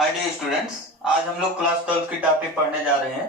Hi dear students, आज हम लोग क्लास 12 की टॉपिक पढ़ने जा रहे हैं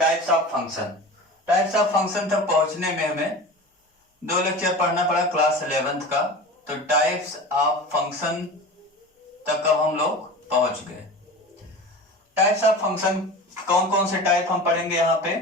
types of function. Types of function तक पहुंचने में हमें दो लेक्चर पढ़ना पड़ा क्लास 11th का। तो टाइप्स ऑफ फंक्शन तक अब हम लोग पहुंच गए। टाइप्स ऑफ फंक्शन कौन कौन से टाइप हम पढ़ेंगे यहाँ पे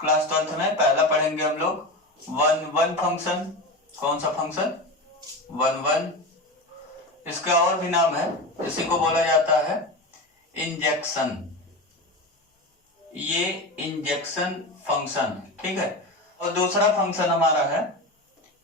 क्लास 12th में। पहला पढ़ेंगे हम लोग वन वन फंक्शन। कौन सा फंक्शन? One one. इसका और भी नाम है, इसी को बोला जाता है इंजेक्शन। ये इंजेक्शन फंक्शन, ठीक है। और दूसरा फंक्शन हमारा है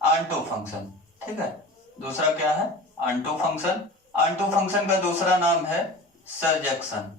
ऑनटू फंक्शन, ठीक है। दूसरा क्या है? Onto function. ऑनटू फंक्शन का दूसरा नाम है surjection.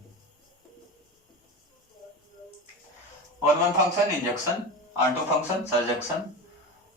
One one function, injection, onto function, surjection.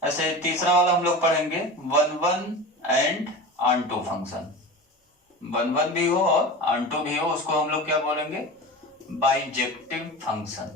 ऐसे तीसरा वाला हम लोग पढ़ेंगे one one and onto function. One one भी हो और ऑनटू भी हो, उसको हम लोग क्या बोलेंगे? Bijective function.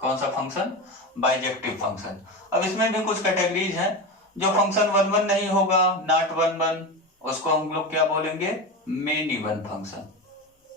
कौन सा फंक्शन? Bijective function. अब इसमें भी कुछ कैटेगरीज हैं। जो फंक्शन वन वन नहीं होगा, नॉट वन वन, उसको हम लोग क्या बोलेंगे? Many one function.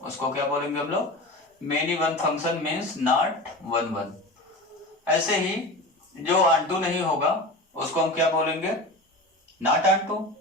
उसको क्या बोलेंगे हम लोग? Many one function means not one one. ऐसे ही जो ऑनटू नहीं होगा उसको हम क्या बोलेंगे? Not onto.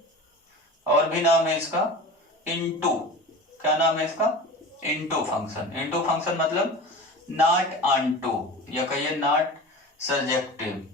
और भी नाम है इसका इनटू। क्या नाम है इसका? Into function. इनटू फंक्शन मतलब नॉट ऑनटू, या कहिए नॉट सर्जेक्टिव।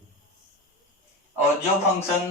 और जो फंक्शन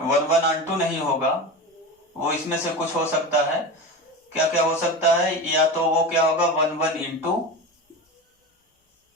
वन वन ऑनटू नहीं होगा वो इसमें से कुछ हो सकता है। क्या क्या हो सकता है? या तो वो क्या होगा वन वन इंटू,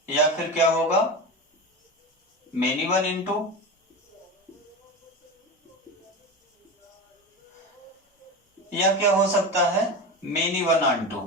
या फिर क्या होगा मेनी वन इंटू, या क्या हो सकता है मेनी वन ऑनटू।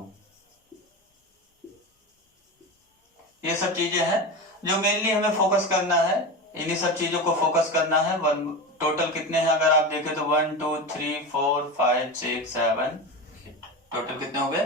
ये सब चीजें हैं जो मेनली हमें फोकस करना है। इन्हीं सब चीजों को फोकस करना है। वन टोटल कितने हैं अगर आप देखें तो 1 2 3 4 5 6 7 8। टोटल कितने हो गए?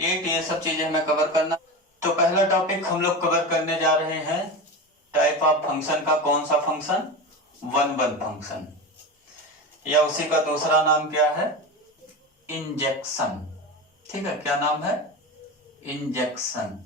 8। ये सब चीजें हमें कवर करना। तो पहला टॉपिक हम लोग कवर करने जा रहे हैं टाइप ऑफ फंक्शन का। कौन सा फंक्शन? वन वन फंक्शन, या उसी का दूसरा नाम क्या है? इंजेक्शन, ठीक है। क्या नाम है? इंजेक्शन।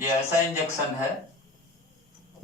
ये ऐसा इंजेक्शन है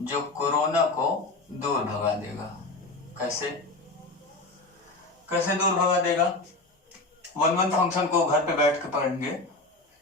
जो कोरोना को दूर भगा देगा। कैसे कैसे दूर भगा देगा? वन वन फंक्शन को घर पे बैठ के पढ़ेंगे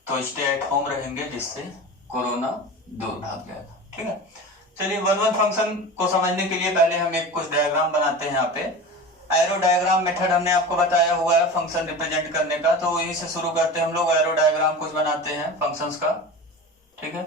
तो स्टे एट होम रहेंगे, जिससे कोरोना दूर भाग जाएगा, ठीक है। चलिए वन वन फंक्शन को समझने के लिए पहले हम एक कुछ डायग्राम बनाते हैं। यहाँ पे एरो डायग्राम मेथड हमने आपको बताया हुआ है फंक्शन रिप्रेजेंट करने का, तो वहीं से शुरू करते हैं हम लोग। एरो डायग्राम कुछ बनाते हैं फंक्शंस का, ठीक है।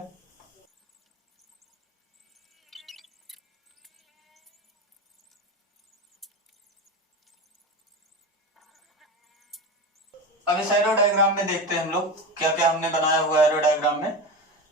अब इस एरो डायग्राम में देखते हैं हम लोग क्या क्या हमने बनाया हुआ है एरो डायग्राम में।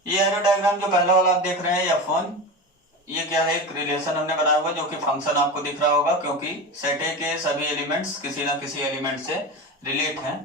ये एरो डायग्राम जो पहला वाला आप देख रहे हैं F1, ये क्या है? एक रिलेशन हमने बनाया हुआ जो कि फंक्शन आपको दिख रहा होगा, क्योंकि सेट ए के सभी एलिमेंट्स किसी ना किसी एलिमेंट से रिलेट हैं।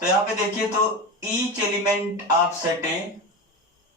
तो यहाँ पे देखिए तो ईच एलिमेंट ऑफ सेट ए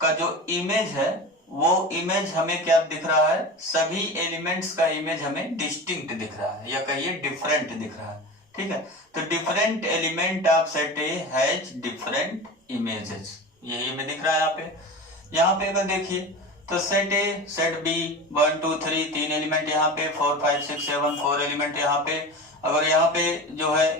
का जो इमेज है वो इमेज हमें क्या दिख रहा है? सभी एलिमेंट्स का इमेज हमें डिस्टिंक्ट दिख रहा है, या कहिए डिफरेंट दिख रहा है, ठीक है। तो different element of set A has different images, यही हमें दिख रहा है यहाँ पे। यहाँ पे अगर देखिए तो सेट ए, सेट बी, 1 2 3 तीन एलिमेंट यहाँ पे, 4 5 6 7 4 एलिमेंट यहाँ पे। अगर यहाँ पे जो है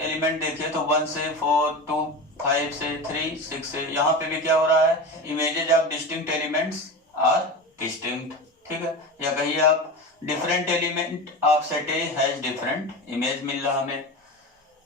एलिमेंट देखिए तो 1 से 4, 2 5 से 3 6 से, यहाँ पे भी क्या हो रहा है? Images of distinct elements are distinct, ठीक है। या कहिए आप different element of set A has different image मिल रहा हमें।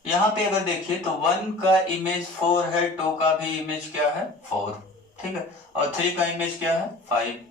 यहाँ पे अगर देखिए तो 1 का इमेज 4 है, 2 का भी इमेज क्या है? 4, ठीक है। और 3 का इमेज क्या है? 5।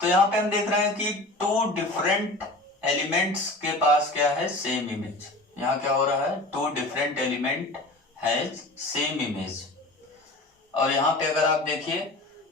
तो यहाँ पे हम देख रहे हैं कि 2 डिफरेंट एलिमेंट्स के पास क्या है? Same image. यहाँ क्या हो रहा है? 2 different element has same image. और यहाँ पे अगर आप देखिए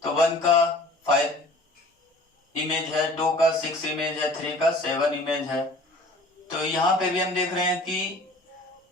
तो 1 का 5 इमेज है, 2 का 6 इमेज है, 3 का 7 इमेज है। तो यहाँ पे भी हम देख रहे हैं कि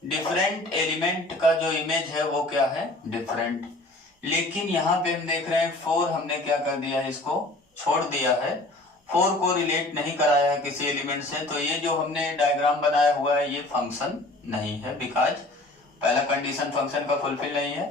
डिफरेंट एलिमेंट का जो इमेज है वो क्या है? डिफरेंट। लेकिन यहाँ पे हम देख रहे हैं 4 हमने क्या कर दिया है? इसको छोड़ दिया है, 4 को रिलेट नहीं कराया है किसी एलिमेंट से। तो ये जो हमने डायग्राम बनाया हुआ है ये फंक्शन नहीं है, बिकॉज पहला कंडीशन फंक्शन का फुलफिल नहीं है।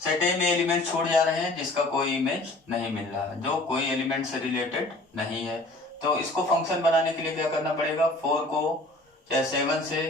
सेट ए में एलिमेंट छोड़ जा रहे हैं जिसका कोई इमेज नहीं मिल रहा है, जो कोई एलिमेंट से रिलेटेड नहीं है। तो इसको फंक्शन बनाने के लिए क्या करना पड़ेगा, 4 को चाहे 7 से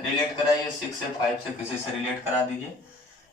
रिलेट कराइए, 6 से 5 से किसी से रिलेट करा दीजिए।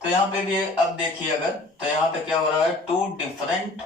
तो यहाँ पे भी अब देखिए अगर, तो यहाँ पे क्या हो रहा है, 2 डिफरेंट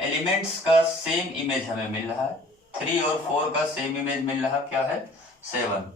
एलिमेंट्स का सेम इमेज हमें मिल रहा है, 3 और 4 का सेम इमेज मिल रहा क्या है, 7।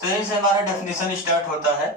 तो यहीं से हमारा डेफिनेशन स्टार्ट होता है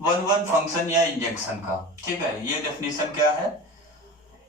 1-1 फंक्शन या इंजेक्शन का। ठीक है, ये डेफिनेशन क्या है,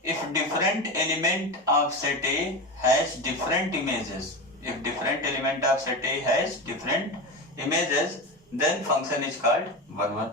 if different element of set A has different images, if different element of set A has different images then function is called 1-1।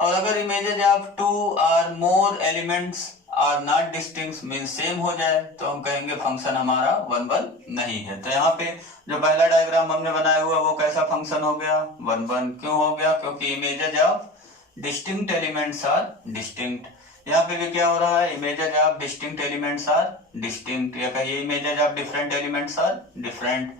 और अगर इमेजेस ऑफ 2 और more elements are not distinct mean same हो जाए तो हम कहेंगे function हमारा 1-1 नहीं है। तो यहाँ पे जो पहला डायग्राम हमने बनाया हुआ वो कैसा फंक्शन हो गया, 1-1। क्यों हो गया, क्योंकि images of distinct elements are distinct. यहाँ पे भी क्या हो रहा है, images of distinct elements are distinct, या कहिए images of different elements are different.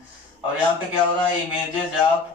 और यहाँ पे क्या हो रहा है, images of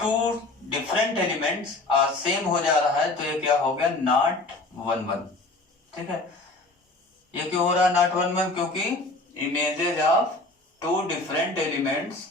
2 different elements are same हो जा रहा है, तो ये क्या हो गया, नॉट 1-1। ठीक है, ये क्यों हो रहा है नॉट 1-1, क्योंकि इमेजेस ऑफ 2 डिफरेंट एलिमेंट्स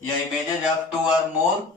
या इमेजेस ऑफ 2 और more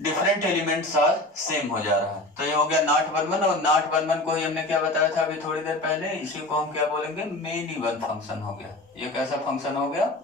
different elements are same हो जा रहा है, तो ये हो गया नॉट 1-1। और नॉट 1-1 को ही हमने क्या बताया था अभी थोड़ी देर पहले, इसी को हम क्या बोलेंगे, मेनी वन फंक्शन हो गया। ये कैसा फंक्शन हो गया,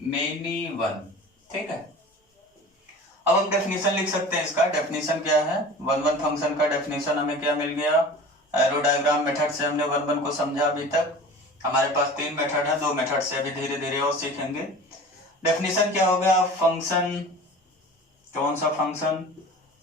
मेनी वन। ठीक है, अब हम डेफिनेशन लिख सकते हैं इसका। डेफिनेशन क्या है, 1-1 फंक्शन का डेफिनेशन हमें क्या मिल गया, एरो डायग्राम मेथड से हमने 1-1 को समझा। अभी तक हमारे पास 3 मेथड है, 2 मेथड से अभी धीरे धीरे और सीखेंगे। डेफिनेशन क्या हो गया, फंक्शन, कौन सा function,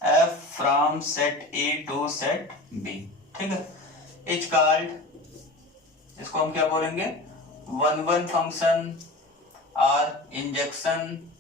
f from set A to set B। ठीक है, इज कॉल्ड, इसको हम क्या बोलेंगे, 1-1 फंक्शन और इंजेक्शन,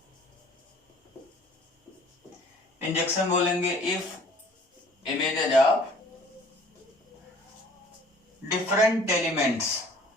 इंजेक्शन बोलेंगे if images of different elements,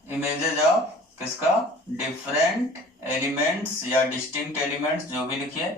images of किसका, डिफरेंट एलिमेंट्स या डिस्टिंक्ट एलिमेंट्स, जो भी लिखिए।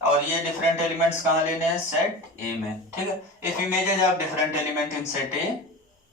और ये डिफरेंट एलिमेंट्स कहाँ लेने हैं, सेट ए में। ठीक है, if images of different element in set A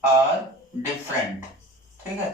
R different, ठीक है,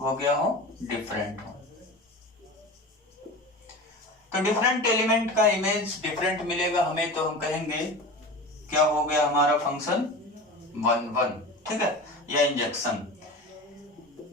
वो क्या हो, डिफरेंट हो। तो डिफरेंट एलिमेंट का इमेज डिफरेंट मिलेगा हमें, तो हम कहेंगे क्या हो गया हमारा फंक्शन 1-1। ठीक है, या इंजेक्शन।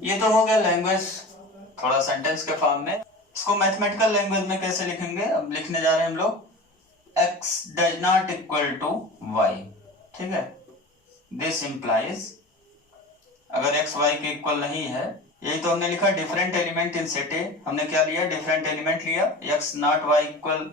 ये तो हो गया लैंग्वेज, थोड़ा सेंटेंस के फॉर्म में। इसको मैथमेटिकल लैंग्वेज में कैसे लिखेंगे, अब लिखने जा रहे हैं हम लोग, x does not equal to y। ठीक है, दिस इंप्लाइज, अगर x y के इक्वल नहीं है, यही तो हमने लिखा different element in set A, हमने क्या लिया, डिफरेंट एलिमेंट लिया, x not y equal,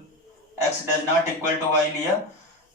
x does not equal to y लिया।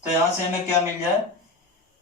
तो यहां से हमें क्या मिल जाए,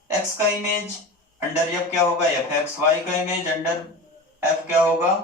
x का इमेज अंडर f क्या होगा, fx, y का इमेज अंडर f क्या होगा,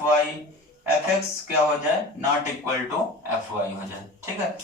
fy, fx क्या हो जाए, नॉट इक्वल टू fy हो जाए। ठीक है,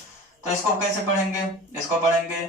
तो इसको कैसे पढ़ेंगे, इसको पढ़ेंगे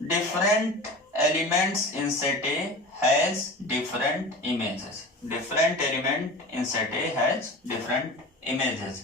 different elements in set A has different images, different element in set A has different images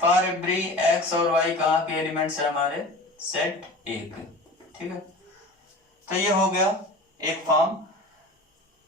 for every x और y कहाँ के एलिमेंट्स है हमारे, सेट ए के। ठीक है, तो ये हो गया एक फॉर्म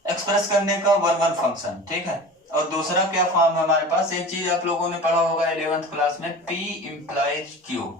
एक्सप्रेस करने का 1-1 फंक्शन। ठीक है, और दूसरा क्या फॉर्म है हमारे पास, एक चीज आप लोगों ने पढ़ा होगा 11th क्लास में, P implies Q।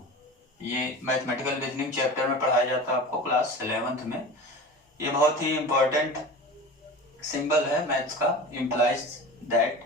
ये मैथमेटिकल रीजनिंग चैप्टर में पढ़ाया जाता है आपको क्लास 11th में। ये बहुत ही इंपॉर्टेंट सिंबल है मैथ्स का, implies that।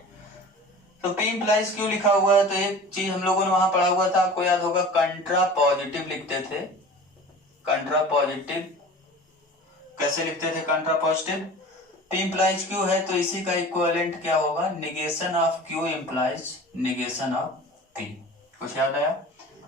तो P implies Q लिखा हुआ है, तो एक चीज हम लोगों ने वहां पढ़ा हुआ था, आपको याद होगा, कंट्रा पॉजिटिव लिखते थे। कंट्रा पॉजिटिव कैसे लिखते थे, कंट्रा पॉजिटिव, P implies Q है तो इसी का इक्विवेलेंट क्या होगा, negation of Q implies negation of P। कुछ याद आया,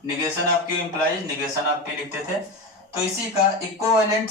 negation of Q implies negation of P लिखते थे, तो इसी का इक्विवेलेंट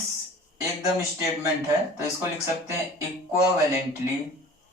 एकदम स्टेटमेंट है, तो इसको लिख सकते हैं इक्विवेलेंटली।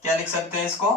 क्या लिख सकते हैं, इसको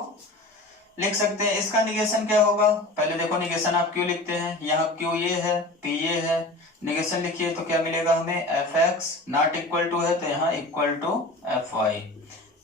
लिख सकते हैं, इसका निगेशन क्या होगा, पहले देखो निगेशन ऑफ Q लिखते हैं, यहाँ Q ये है, P ये है, निगेशन लिखिए तो क्या मिलेगा हमें, fx नॉट इक्वल टू है तो यहाँ इक्वल टू fy।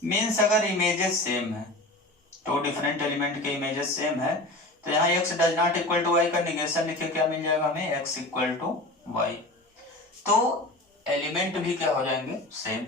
मीन्स अगर इमेजेस सेम है, 2 डिफरेंट एलिमेंट के इमेजेस सेम है, तो यहाँ x does not equal to y का निगेशन लिखे क्या मिल जाएगा हमें, x इक्वल टू y। तो एलिमेंट भी क्या हो जाएंगे, सेम।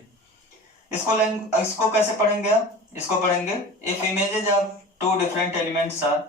इसको कैसे पढ़ेंगे आप, इसको पढ़ेंगे if images of two different elements are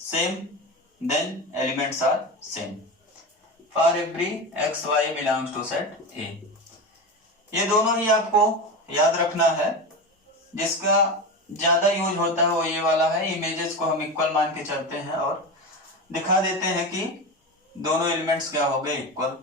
same then elements are same for every x y belongs to set A. ये दोनों ही आपको याद रखना है। जिसका ज्यादा यूज होता है वो ये वाला है, इमेजेस को हम इक्वल मान के चलते हैं और दिखा देते हैं कि दोनों एलिमेंट्स क्या हो गए, इक्वल।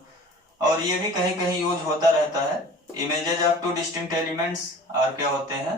और ये भी कहीं कहीं यूज होता रहता है, images of two distinct elements are क्या होते हैं,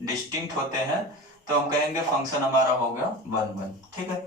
डिस्टिंक्ट होते हैं, तो हम कहेंगे फंक्शन हमारा हो गया 1 1। ठीक है,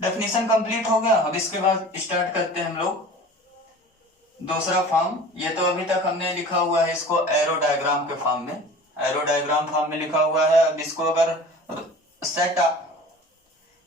डेफिनेशन कंप्लीट हो गया। अब इसके बाद स्टार्ट करते हैं हम लोग दूसरा फॉर्म। ये तो अभी तक हमने लिखा हुआ है इसको एरो डायग्राम के फॉर्म में, एरो डायग्राम फॉर्म में लिखा हुआ है। अब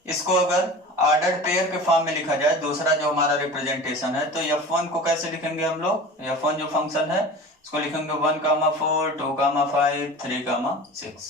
इसको अगर ऑर्डर्ड पेयर के फॉर्म में लिखा जाए, दूसरा जो हमारा रिप्रेजेंटेशन है, तो F1 को कैसे लिखेंगे हम लोग, F1 जो फंक्शन है इसको लिखेंगे 1, 4, 2, 5, 3, 6।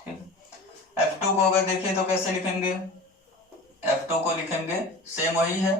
ठीक है, F2 को अगर देखिए तो कैसे लिखेंगे, F2 को लिखेंगे सेम वही है,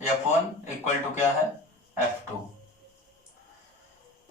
F1 इक्वल टू क्या है, F2।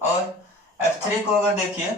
और F3 को अगर देखिए,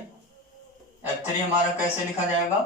F3 हमारा कैसे लिखा जाएगा,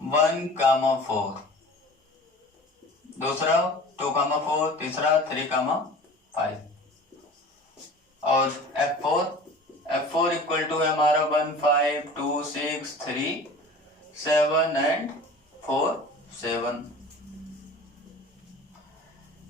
1, 4, दूसरा 2, 4, तीसरा 3, 5। और F4 इक्वल टू है हमारा 1, 5, 2, 6, 3, 7 एंड 4, 7।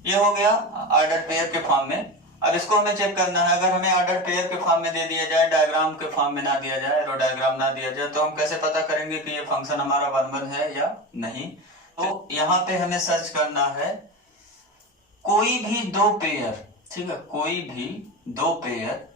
ये हो गया ऑर्डर पेयर के फॉर्म में। अब इसको हमें चेक करना है, अगर हमें ऑर्डर पेयर के फॉर्म में दे दिया जाए, डायग्राम के फॉर्म में ना दिया जाए, एरो डायग्राम ना दिया जाए, तो हम कैसे पता करेंगे कि ये फंक्शन हमारा 1 1 है या नहीं। तो यहाँ पे हमें सर्च करना है कोई भी दो पेयर, ठीक है, कोई भी दो पेयर,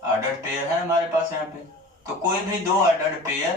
ऑर्डर पेयर है हमारे पास यहाँ पे, तो कोई भी दो ऑर्डर पेयर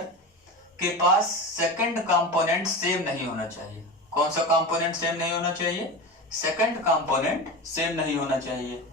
के पास सेकंड कंपोनेंट सेम नहीं होना चाहिए। कौन सा कंपोनेंट सेम नहीं होना चाहिए, सेकंड कंपोनेंट सेम नहीं होना चाहिए।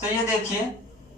तो ये देखिए,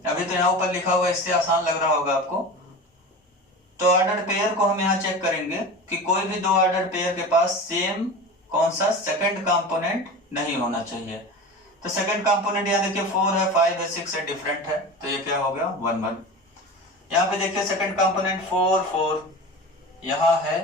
अभी तो यहाँ ऊपर लिखा हुआ, इससे आसान लग रहा होगा आपको। तो ऑर्डर पेयर को हम यहाँ चेक करेंगे कि कोई भी दो ऑर्डर पेयर के पास सेम कौन सा सेकंड कंपोनेंट नहीं होना चाहिए। तो सेकंड कंपोनेंट यहाँ देखिए 4 है, 5 है, 6 है, डिफरेंट है, तो ये क्या हो गया 1 1। यहाँ पे देखिए सेकंड कंपोनेंट 4 4, यहाँ है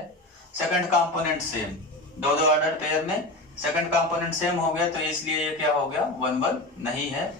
सेकंड कंपोनेंट सेम, दो दो ऑर्डर पेयर में सेकंड कंपोनेंट सेम हो गया, तो इसलिए ये क्या हो गया 1 1 नहीं है।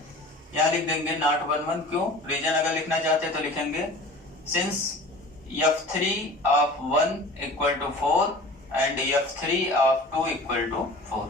यहाँ लिख देंगे नॉट 1 1। क्यों, रीजन अगर लिखना चाहते हैं तो लिखेंगे since F3 of 1 equal to 4 and F3 of 2 equal to 4,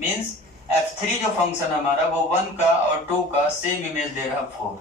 means F3 जो फंक्शन हमारा वो 1 का और 2 का सेम इमेज दे रहा 4,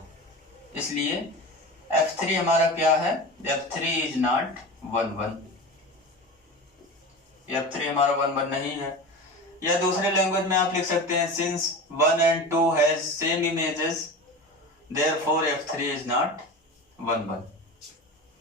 इसलिए F3 हमारा क्या है, F3 is not 1 1, F3 हमारा 1 1 नहीं है। या दूसरे लैंग्वेज में आप लिख सकते हैं since 1 and 2 has same images therefore F3 is not 1 1।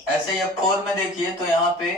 ऐसे F4 में देखिए तो यहाँ पे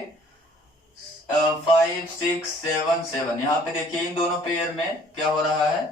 5 6 7 7, यहाँ पे देखिए इन दोनों पेयर में क्या हो रहा है,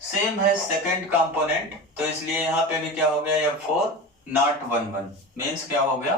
सेम है सेकंड कंपोनेंट, तो इसलिए यहाँ पे भी क्या हो गया F4 नॉट 1 1, मीन्स क्या हो गया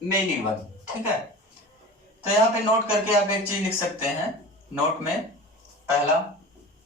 मेनी 1। ठीक है, तो यहाँ पे नोट करके आप एक चीज लिख सकते हैं, नोट में पहला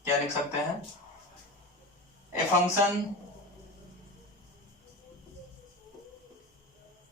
क्या लिख सकते हैं, a function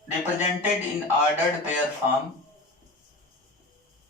represented in ordered pair form,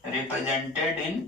represented in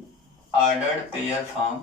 ordered pair form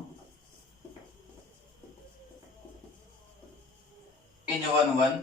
is 1 1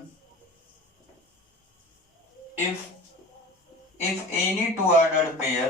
if any two ordered pair,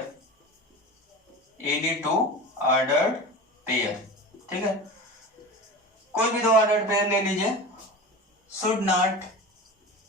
ठीक है, कोई भी दो ऑर्डर्ड पेयर ले लीजिए, शुड नॉट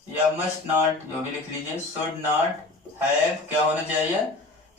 या मस्ट नॉट, जो भी लिख लीजिए, शुड नॉट हैव क्या होना चाहिए,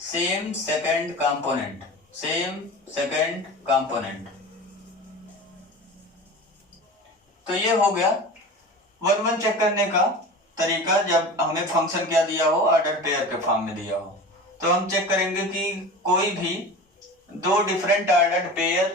same second component, same second component. तो ये हो गया 1 1 चेक करने का तरीका, जब हमें फंक्शन क्या दिया हो, ऑर्डर पेयर के फॉर्म में दिया हो, तो हम चेक करेंगे कि कोई भी दो डिफरेंट ऑर्डर्ड पेयर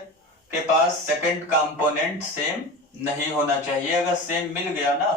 के पास सेकंड कंपोनेंट सेम नहीं होना चाहिए। अगर सेम मिल गया ना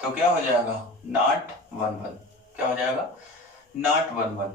तो क्या हो जाएगा, नॉट 1 1, क्या हो जाएगा नॉट 1 1।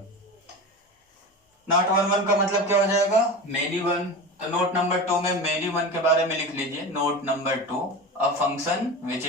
नॉट 1 1 का मतलब क्या हो जाएगा, मेनी 1, तो नोट नंबर 2 में मेनी वन के बारे में लिख लीजिए। Note number 2, a function which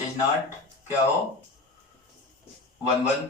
is not क्या हो 1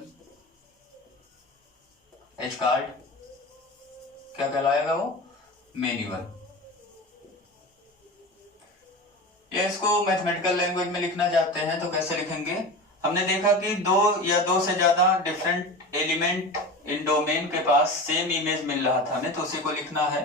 एच कार्ड क्या कहलाएगा वो मेनी वन। ये इसको मैथमेटिकल लैंग्वेज में लिखना चाहते हैं तो कैसे लिखेंगे? हमने देखा कि दो या दो से ज्यादा डिफरेंट एलिमेंट इन डोमेन के पास सेम इमेज मिल रहा था हमें, तो उसी को लिखना है।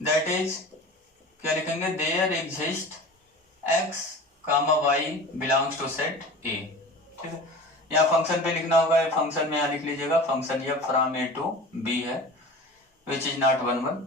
दैट इज क्या लिखेंगे? There exist x, y belongs to set A। ठीक है, यहाँ फंक्शन पे लिखना होगा, फंक्शन में यहाँ लिख लीजिएगा फंक्शन ये फ्रॉम A टू B है विच इज नॉट 1 1।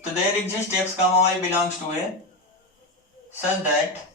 तो there exist x, y belongs to A such that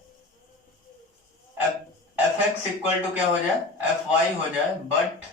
fx equal to क्या हो जाए fy हो जाए, but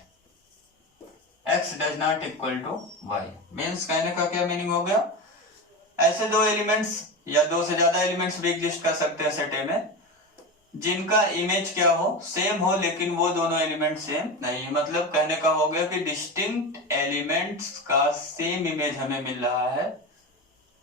x does not equal to y। Means कहने का क्या मीनिंग हो गया? ऐसे दो एलिमेंट्स या दो से ज्यादा एलिमेंट्स भी एग्जिस्ट कर सकते हैं सेट ए में, जिनका इमेज क्या हो सेम हो, लेकिन वो दोनों एलिमेंट सेम नहीं। मतलब कहने का हो गया कि डिस्टिंक्ट एलिमेंट्स का सेम इमेज हमें मिल रहा है,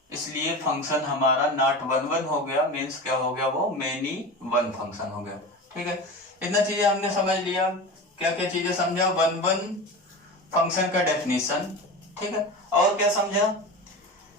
इसलिए फंक्शन हमारा नॉट 1 1 हो गया। मीन्स क्या हो गया? वो मेनी वन फंक्शन हो गया। ठीक है, इतना चीजें हमने समझ लिया। क्या क्या चीजें समझा? 1 1 फंक्शन का डेफिनेशन। ठीक है, और क्या समझा?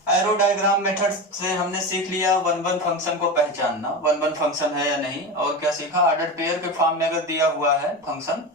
एरो डायग्राम मेथड से हमने सीख लिया 1 1 फंक्शन को पहचानना, 1 1 फंक्शन है या नहीं। और क्या सीखा? ऑर्डर पेयर के फॉर्म में अगर दिया हुआ है फंक्शन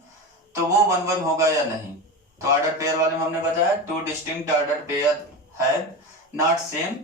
तो वो 1 1 होगा या नहीं। तो ऑर्डर पेयर वाले में हमने बताया टू डिस्टिंक्ट ऑर्डर पेयर है नॉट सेम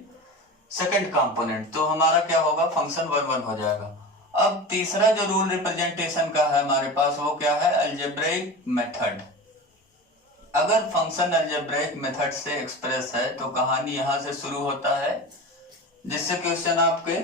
सेकंड कंपोनेंट, तो हमारा क्या होगा? फंक्शन 1 1 हो जाएगा। अब तीसरा जो रूल रिप्रेजेंटेशन का है हमारे पास वो क्या है? Algebraic method. अगर फंक्शन अलजेब्रिक मेथड से एक्सप्रेस है तो कहानी यहां से शुरू होता है, जिससे क्वेश्चन आपके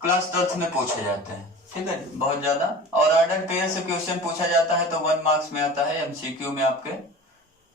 क्लास 12th में पूछे जाते हैं। ठीक है, बहुत ज्यादा। और ऑर्डर पेयर से क्वेश्चन पूछा जाता है तो 1 मार्क्स में आता है, एमसीक्यू में आपके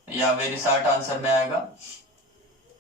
या वेरी शॉर्ट आंसर में आएगा।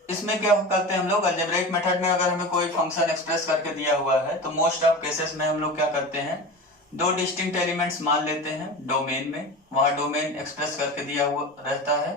इसमें क्या करते हैं हम लोग? अलजेब्रिक मेथड में अगर हमें कोई फंक्शन एक्सप्रेस करके दिया हुआ है तो मोस्ट ऑफ केसेस में हम लोग क्या करते हैं? दो डिस्टिंक्ट एलिमेंट्स मान लेते हैं डोमेन में, वहां डोमेन एक्सप्रेस करके दिया हुआ रहता है।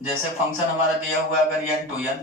जैसे फंक्शन हमारा दिया हुआ अगर n टू n,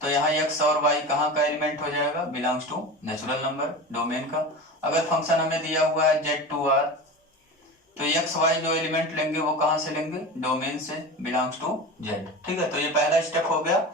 तो यहाँ x और y कहाँ का एलिमेंट हो जाएगा? Belongs to natural number domain का। अगर फंक्शन हमें दिया हुआ है z टू r, तो x y जो एलिमेंट लेंगे वो कहाँ से लेंगे? डोमेन से, बिलोंग्स टू z। ठीक है, तो ये पहला स्टेप हो गया।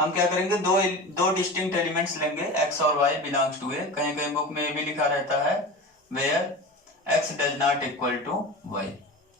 हम क्या करेंगे? दो डिस्टिंक्ट एलिमेंट्स लेंगे x और y बिलोंग्स टू a। कहीं कहीं बुक में ये भी लिखा रहता है where x does not equal to y।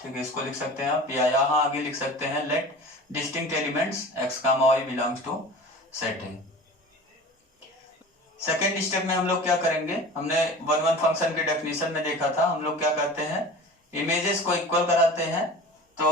ठीक है, इसको लिख सकते हैं आप, या यहाँ आगे लिख सकते हैं let distinct elements x, y belongs to set A। Second step में हम लोग क्या करेंगे? हमने 1 1 फंक्शन के डेफिनेशन में देखा था, हम लोग क्या करते हैं? इमेजेस को इक्वल कराते हैं, तो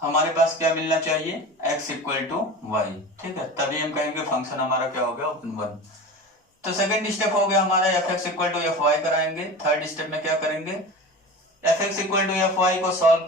हमारे पास क्या मिलना चाहिए? x equal to y. ठीक है, तभी हम कहेंगे फंक्शन हमारा क्या हो गया? 1 1। तो सेकंड स्टेप हो गया हमारा fx equal to f y कराएंगे। थर्ड स्टेप में क्या करेंगे? fx equal to f y को सॉल्व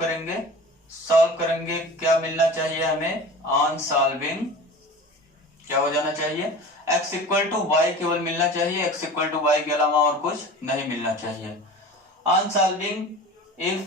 करेंगे। क्या मिलना चाहिए हमें? ऑन सॉल्विंग क्या हो जाना चाहिए? x इक्वल टू वाई केवल मिलना चाहिए, x इक्वल टू वाई के अलावा और कुछ नहीं मिलना चाहिए। On solving if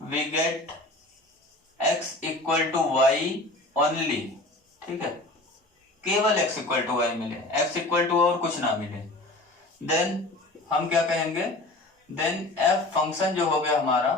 we get x equal to Y only, ठीक है, केवल x इक्वल टू वाई मिले, x इक्वल टू और कुछ ना मिले, देन हम क्या कहेंगे? देन f फंक्शन जो हो गया हमारा,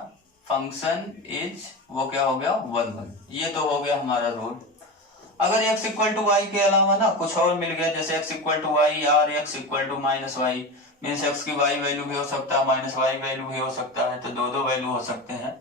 फंक्शन इज वो क्या हो गया? 1 1। ये तो हो गया हमारा रूल। अगर x इक्वल टू वाई के अलावा ना कुछ और मिल गया, जैसे x इक्वल टू वाई और x equal to minus y, means x की y वैल्यू भी हो सकता है, माइनस वाई वैल्यू भी हो सकता है, तो दो वैल्यू हो सकते हैं,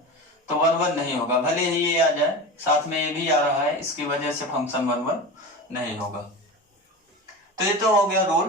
तो 1 1 नहीं होगा। भले ही ये आ जाए, साथ में ये भी आ रहा है, इसकी वजह से फंक्शन 1 1 नहीं होगा। तो ये तो हो गया रूल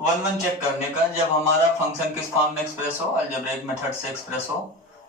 1 1 चेक करने का, जब हमारा फंक्शन किस फॉर्म में एक्सप्रेस हो, अलजेब्रिक मेथड से एक्सप्रेस हो।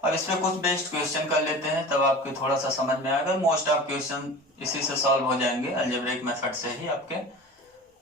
अब इसमें कुछ बेस्ड क्वेश्चन कर लेते हैं, तब आपको थोड़ा सा समझ में आएगा। मोस्ट ऑफ क्वेश्चन इसी से सॉल्व हो जाएंगे, अलजेब्रिक मेथड से ही आपके।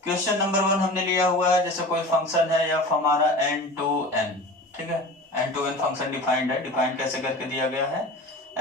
क्वेश्चन नंबर 1 हमने लिया हुआ है, जैसे कोई फंक्शन है या हमारा n to n, ठीक है, n to n function defined है। डिफाइंड कैसे करके दिया गया है?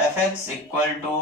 fx equal to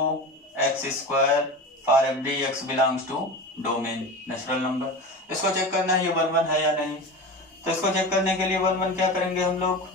x square for every x belongs to domain natural number. इसको चेक करना है ये 1 1 है या नहीं। तो इसको चेक करने के लिए 1 1 क्या करेंगे हम लोग?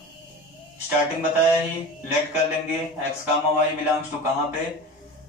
स्टार्टिंग बताया ही, लेट कर लेंगे x, y बिलोंग्स टू कहाँ पे?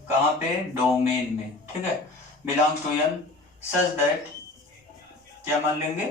कहाँ पे, डोमेन में, ठीक है, belongs to n such that, क्या मान लेंगे,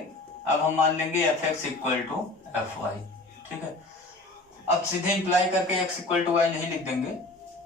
अब हम मान लेंगे f x equal to f y, ठीक है। अब सीधे इंप्लाई करके एक्स इक्वल टू वाई नहीं लिख देंगे,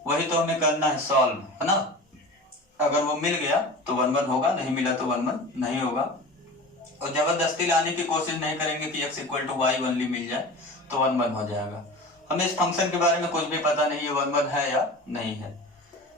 वही तो हमें करना है, सॉल्व, है ना। अगर वो मिल गया तो 1 1 होगा, नहीं मिला तो 1 1 नहीं होगा। और जबरदस्ती लाने की कोशिश नहीं करेंगे कि x equal to Y only मिल जाए, तो 1 1 हो जाएगा। हमें इस फंक्शन के बारे में कुछ भी पता नहीं है 1 1 है या नहीं है।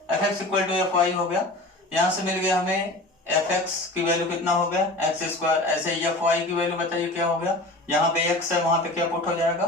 F x equal to f y हो गया, यहाँ से मिल गया हमें एफ एक्स की वैल्यू कितना हो गया, एक्स स्क्वायर। ऐसे ही एफ वाई की वैल्यू बताइए क्या हो गया, यहाँ पे x है, वहां पे क्या पुट हो जाएगा,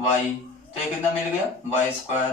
y, तो ये कितना मिल गया, वाई स्क्वायर।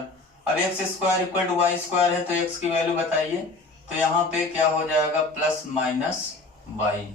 अब x square equal to y square है, तो x की वैल्यू बताइए, तो यहाँ पे क्या हो जाएगा, प्लस माइनस वाई।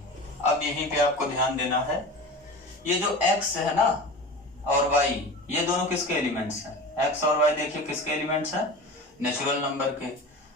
अब यहीं पे आपको ध्यान देना है, ये जो x है ना और y, ये दोनों किसके एलिमेंट्स हैं, x और y देखिए किसके एलिमेंट्स हैं, नेचुरल नंबर के।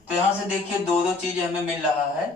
तो यहाँ से देखिए दो दो चीजें हमें मिल रहा है,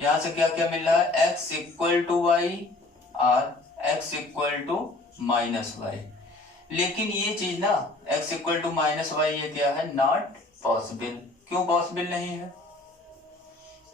यहाँ से क्या क्या मिल रहा है, x इक्वल टू वाई और x equal to minus y. लेकिन ये चीज ना x equal to minus y, ये क्या है, नॉट पॉसिबल। क्यों पॉसिबल नहीं है,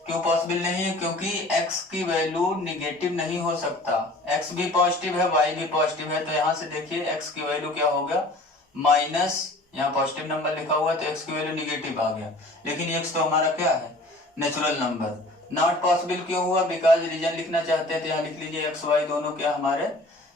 क्यों पॉसिबल नहीं है, क्योंकि x की वैल्यू निगेटिव नहीं हो सकता, x भी पॉजिटिव है y भी पॉजिटिव है। तो यहाँ से देखिए x की वैल्यू क्या हो गया, माइनस, यहाँ पॉजिटिव नंबर लिखा हुआ है तो x की वैल्यू निगेटिव आ गया, लेकिन x तो हमारा क्या है, नेचुरल नंबर। नॉट पॉसिबल क्यों हुआ, बिकॉज रीजन लिखना चाहते हैं तो यहाँ लिख लीजिए x y दोनों क्या हमारे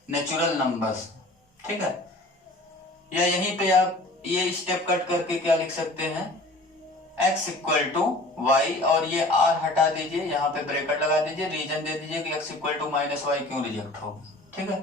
नेचुरल नंबर्स, ठीक है। या यहीं पे आप ये स्टेप कट करके क्या लिख सकते हैं, x इक्वल टू वाई, और ये r हटा दीजिए, यहाँ पे ब्रैकेट लगा दीजिए, रीजन दे दीजिए कि x equal to minus y क्यों रिजेक्ट होगा, ठीक है।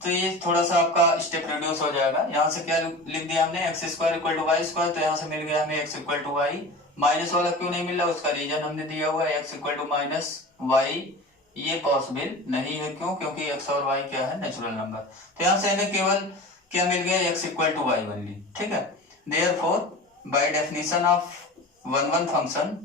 तो ये थोड़ा सा आपका स्टेप रिड्यूस हो जाएगा। यहाँ से क्या लिख दिया हमने, x square equal to y square, तो यहाँ से मिल गया हमें x equal to y. Minus वाला क्यों नहीं मिला, उसका रीजन हमने दिया हुआ है, x equal to minus y, ये पॉसिबल नहीं है, क्यों, क्योंकि x और y क्या है, नेचुरल नंबर। तो यहाँ से हमें केवल क्या मिल गया, x equal to Y only, ठीक है। Therefore by definition of one one function,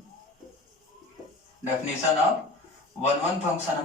definition of one one function,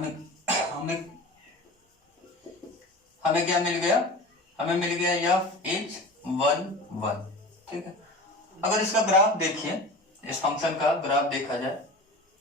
हमें क्या मिल गया, हमें मिल गया f इज 1 1, ठीक है। अगर इसका ग्राफ देखिए, इस फंक्शन का ग्राफ देखा जाए,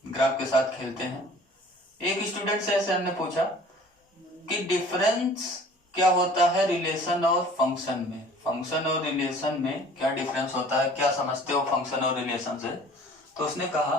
ग्राफ के साथ खेलते हैं। एक स्टूडेंट से ऐसे हमने पूछा कि डिफरेंस क्या होता है रिलेशन और फंक्शन में, फंक्शन और रिलेशन में क्या डिफरेंस होता है, क्या समझते हो फंक्शन और रिलेशन से। तो उसने कहा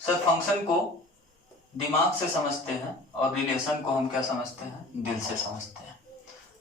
सर फंक्शन को दिमाग से समझते हैं और रिलेशन को हम क्या समझते हैं, दिल से समझते हैं।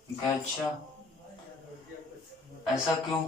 क्या, अच्छा ऐसा क्यों,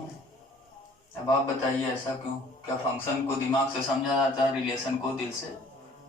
अब आप बताइए ऐसा क्यों, क्या फंक्शन को दिमाग से समझा जाता है, रिलेशन को दिल से,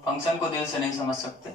फंक्शन को दिल से नहीं समझ सकते,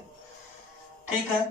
ठीक है।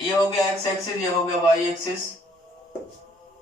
ये हो गया एक्स एक्सिस, ये हो गया वाई एक्सिस।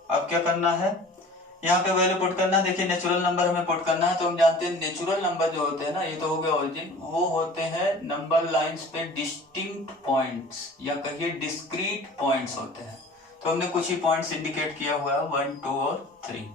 अब क्या करना है, यहाँ पे वैल्यू पुट करना है। देखिए नेचुरल नंबर हमें पुट करना है, तो हम जानते हैं नेचुरल नंबर जो होते हैं ना, ये तो हो गया ओरिजिन, वो होते हैं नंबर लाइंस पे डिस्टिंक्ट पॉइंट्स, या कहिए डिस्क्रीट पॉइंट्स होते हैं। तो हमने कुछ ही पॉइंट्स इंडिकेट किया हुआ है, 1 2 और 3।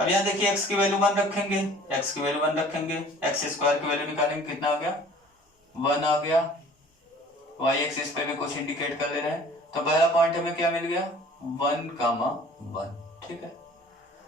अब यहाँ देखिए x की वैल्यू 1 रखेंगे, x की वैल्यू 1 रखेंगे, एक्स स्क्वायर की वैल्यू निकालेंगे, कितना आ गया, 1 आ गया। y एक्सिस पे भी कुछ इंडिकेट कर ले रहे हैं, तो पहला पॉइंट हमें क्या मिल गया, 1 1, ठीक है।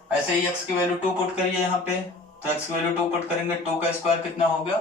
ऐसे ही x की वैल्यू 2 पुट करिए यहाँ पे, तो x की वैल्यू 2 पुट करेंगे, 2 का स्क्वायर कितना हो गया,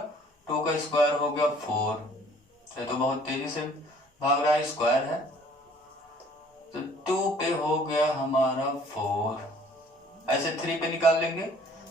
2 का स्क्वायर हो गया 4, तो बहुत तेजी से भाग रहा है, स्क्वायर है, तो 2 पे हो गया हमारा 4। ऐसे 3 पे निकाल लेंगे।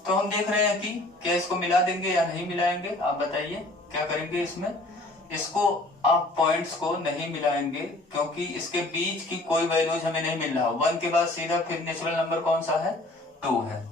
तो हम देख रहे हैं कि क्या इसको मिला देंगे या नहीं मिलाएंगे, आप बताइए क्या करेंगे इसमें। इसको आप पॉइंट्स को नहीं मिलाएंगे क्योंकि इसके बीच की कोई वैल्यूज हमें नहीं मिल रहा। 1 के बाद सीधा फिर नेचुरल नंबर कौन सा है, 2 है।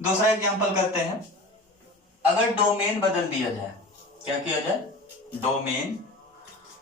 दूसरा एग्जांपल करते हैं, अगर डोमेन बदल दिया जाए, क्या किया जाए, डोमेन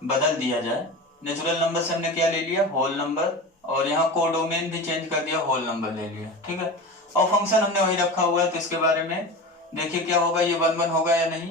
बदल दिया जाए। नेचुरल नंबर से हमने क्या ले लिया, होल नंबर, और यहाँ कोडोमेन भी चेंज कर दिया, होल नंबर ले लिया, ठीक है। और फंक्शन हमने वही रखा हुआ है, तो इसके बारे में देखिए क्या होगा, ये 1 1 होगा या नहीं,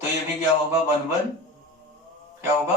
तो ये भी क्या होगा, 1 1 क्या होगा,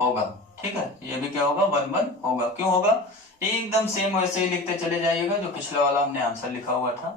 होगा, ठीक है। ये भी क्या होगा, 1 1 होगा। क्यों होगा, एकदम सेम वैसे ही लिखते चले जाइएगा जो पिछला वाला हमने आंसर लिखा हुआ था,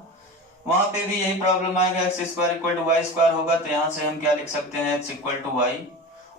वहां पे भी यही प्रॉब्लम आएगा, x square equal to y square होगा। तो यहाँ से हम क्या लिख सकते हैं, एक्स इक्वल टू वाई,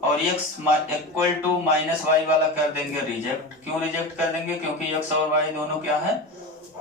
और x equal to minus y वाला कर देंगे रिजेक्ट। क्यों रिजेक्ट कर देंगे, क्योंकि x और y दोनों क्या है,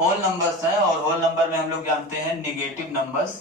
होल नंबर्स हैं, और होल नंबर में हम लोग जानते हैं निगेटिव नंबर्स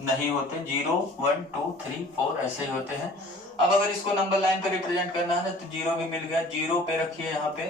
नहीं होते, 0 1 2 3 4 ऐसे ही होते हैं। अब अगर इसको नंबर लाइन पे रिप्रेजेंट करना है ना तो 0 भी मिल गया, 0 पे रखिए, यहाँ पे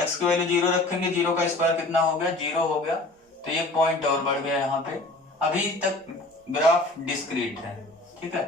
x की वैल्यू 0 रखेंगे, 0 का स्क्वायर कितना हो गया, 0 हो गया, तो ये पॉइंट और बढ़ गया यहाँ पे। अभी तक ग्राफ डिस्क्रीट है, ठीक है,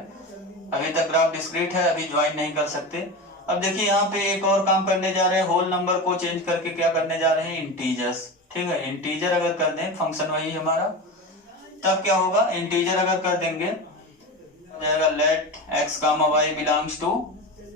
अभी तक ग्राफ डिस्क्रीट है, अभी ज्वाइन नहीं कर सकते। अब देखिए यहाँ पे एक और काम करने जा रहे हैं, होल नंबर को चेंज करके क्या करने जा रहे हैं, इंटीजर्स, ठीक है। इंटीजर अगर कर दें, फंक्शन वही हमारा, तब क्या होगा, इंटीजर अगर कर देंगे जाएगा let x comma y belongs to,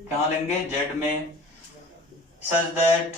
कहाँ लेंगे, z में, सच दैट,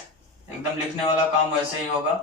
एकदम लिखने वाला काम वैसे ही होगा,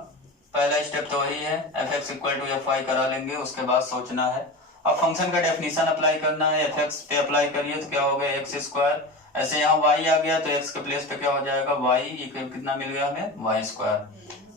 पहला स्टेप तो वही है, fx इक्वल टू fy करा लेंगे, उसके बाद सोचना है। अब फंक्शन का डेफिनेशन अप्लाई करना है, fx पे अप्लाई करिए तो क्या हो गया, एक्स स्क्वायर, ऐसे यहाँ y आ गया तो x के प्लेस पे क्या हो जाएगा, y, कितना मिल गया हमें, y स्क्वायर।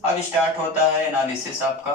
अब स्टार्ट होता है एनालिसिस आपका,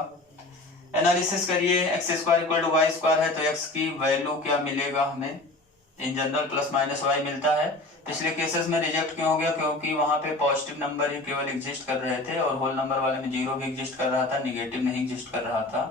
एनालिसिस करिए, x square equal to y square है तो एक्स की वैल्यू क्या मिलेगा हमें, in general plus minus y मिलता है। पिछले केसेस में रिजेक्ट क्यों हो गया, क्योंकि वहां पे पॉजिटिव नंबर ही केवल एग्जिस्ट कर रहे थे और होल नंबर वाले में 0 भी एग्जिस्ट कर रहा था, निगेटिव नहीं एग्जिस्ट कर रहा था।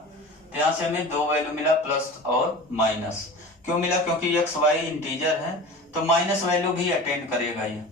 तो यहाँ से हमें दो वैल्यू मिला, प्लस और माइनस। क्यों मिला, क्योंकि एक्स वाई इंटीजर है तो माइनस वैल्यू भी अटेंड करेगा ये।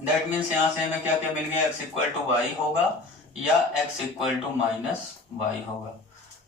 दैट मीन्स यहाँ से हमें क्या क्या मिल गया, एक्स इक्वल टू वाई होगा या x equal to minus y होगा।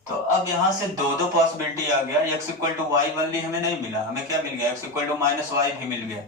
तो अब यहाँ से दो दो पॉसिबिलिटी आ गया, x equal to Y only हमें नहीं मिला, हमें क्या मिल गया, x equal to minus y भी मिल गया।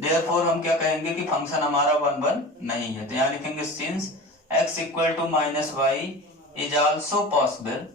देयरफॉर हम क्या कहेंगे कि फंक्शन हमारा 1 1 नहीं है, तो यहाँ लिखेंगे since x equal to minus y is also possible,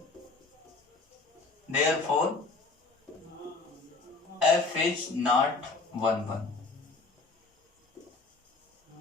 therefore f is not 1 1।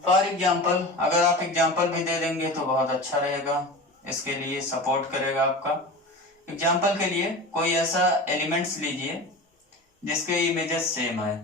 For example, अगर आप एग्जाम्पल भी दे देंगे तो बहुत अच्छा रहेगा, इसके लिए सपोर्ट करेगा आपका। एग्जाम्पल के लिए कोई ऐसा एलिमेंट्स लीजिए जिसके इमेजेस सेम है।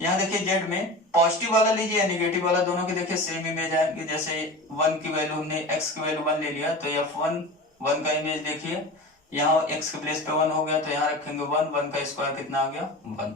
यहाँ देखिए जेड में पॉजिटिव वाला लीजिए या निगेटिव वाला, दोनों के देखिए सेम इमेज आएंगे। जैसे 1 की वैल्यू हमने x की वैल्यू 1 ले लिया तो f1 1 का इमेज देखिए, यहाँ x के प्लेस पे 1 हो गया तो यहाँ रखेंगे 1, 1 का स्क्वायर कितना आ गया, 1।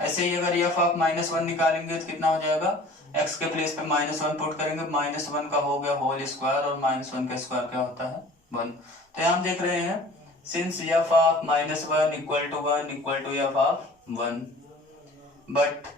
ऐसे ही अगर f ऑफ -1 निकालेंगे तो कितना हो जाएगा, x के प्लेस पे -1 पुट करेंगे, -1 का हो गया होल स्क्वायर और -1 का स्क्वायर क्या होता है, 1। तो यहाँ हम देख रहे हैं since f of -1 equal to 1 equal to f of 1, but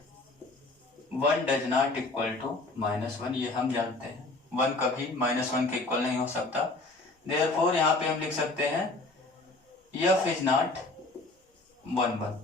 1 does not equal to -1, ये हम जानते हैं 1 कभी -1 के इक्वल नहीं हो सकता। therefore यहाँ पे हम लिख सकते हैं f is not 1 1,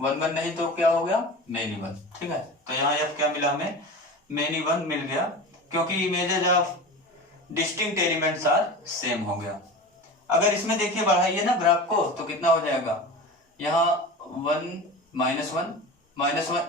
1 1 नहीं तो क्या हो गया, many 1, ठीक है। तो यहाँ f क्या मिला हमें, many 1 मिल गया, क्योंकि images of distinct elements are same हो गया। अगर इसमें देखिए बढ़ाइए ना ग्राफ को तो कितना हो जाएगा, यहाँ 1 -1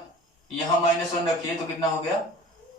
यहाँ -1 रखिए तो कितना हो गया,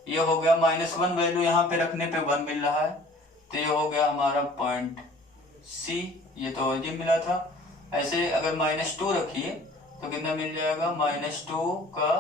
ये हो गया -1 वैल्यू यहाँ पे रखने पे 1 मिल रहा है, तो ये हो गया हमारा पॉइंट सी, ये तो ओरिजिन मिला था। ऐसे अगर -2 रखिए तो कितना मिल जाएगा, -2 का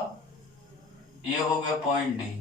ये हो गया पॉइंट डी,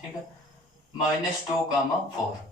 ठीक है, -2, 4।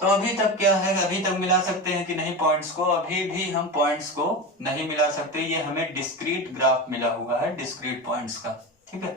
तो अभी तक क्या है, अभी तक मिला सकते हैं कि नहीं पॉइंट्स को, अभी भी हम पॉइंट्स को नहीं मिला सकते, ये हमें डिस्क्रीट ग्राफ मिला हुआ है, डिस्क्रीट पॉइंट्स का, ठीक है,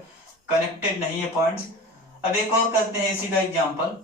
कनेक्टेड नहीं है पॉइंट्स। अब एक और करते हैं इसी का एग्जांपल,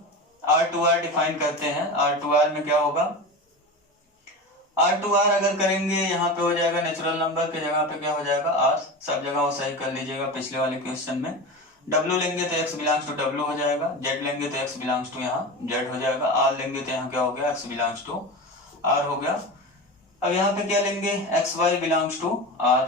R2R डिफाइन करते हैं। R2R में क्या होगा, R2R अगर करेंगे यहाँ पे हो जाएगा नेचुरल नंबर की जगह पे क्या हो जाएगा R, सब जगह वो सही कर लीजिएगा पिछले वाले क्वेश्चन में। W लेंगे तो x बिलोंग्स टू W हो जाएगा, Z लेंगे तो x बिलोंग्स टू यहाँ Z हो जाएगा, R लेंगे तो यहाँ क्या हो गया, x बिलोंग्स टू R हो गया। अब यहाँ पे क्या लेंगे, x y belongs to R,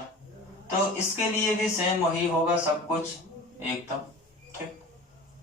तो इसके लिए भी सेम वही होगा सब कुछ एकदम, ठीक,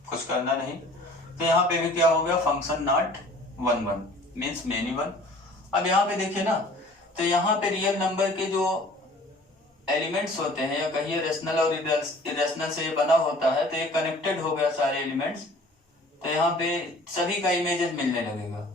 कुछ करना नहीं। तो यहाँ पे भी क्या हो गया, फंक्शन नॉट 1 1 मीन्स मेनी 1। अब यहाँ पे देखिए ना, तो यहाँ पे रियल नंबर के जो एलिमेंट्स होते हैं या कहिए रेशनल और इरेशनल से ये बना होता है, तो ये कनेक्टेड हो गया सारे एलिमेंट्स, तो यहाँ पे सभी का इमेजेस मिलने लगेगा,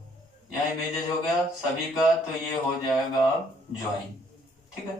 यहाँ इमेजेस हो गया सभी का, तो ये हो जाएगा अब ज्वाइन, ठीक है।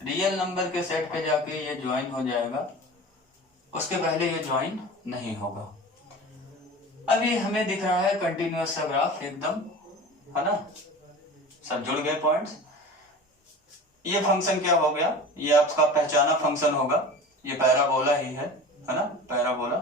रियल नंबर के सेट पे जाके ये ज्वाइन हो जाएगा, उसके पहले ये ज्वाइन नहीं होगा। अब ये हमें दिख रहा है कंटिन्यूअस सा ग्राफ एकदम, है ना, सब जुड़ गए पॉइंट्स। ये फंक्शन क्या हो गया, ये आपका पहचाना फंक्शन होगा, ये पैराबोला ही है ना, पैराबोला,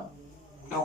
क्यों,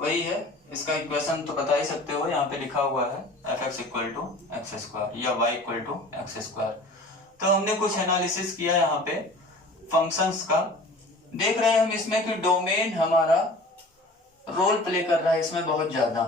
वही है इसका इक्वेशन तो बता ही सकते हो, यहाँ पे लिखा हुआ है fx equal to x square या y equal to x square. तो हमने कुछ एनालिसिस किया यहाँ पे फंक्शंस का। देख रहे हैं हम इसमें कि डोमेन हमारा रोल प्ले कर रहा है इसमें बहुत ज्यादा।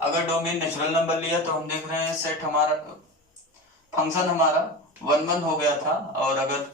अगर डोमेन नेचुरल नंबर लिया तो हम देख रहे हैं सेट हमारा फंक्शन हमारा 1 1 हो गया था, और अगर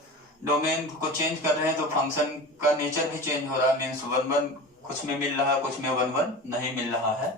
डोमेन को चेंज कर रहे हैं तो फंक्शन का नेचर भी चेंज हो रहा है, मीन्स 1 1 कुछ में मिल रहा है, कुछ में 1 1 नहीं मिल रहा है।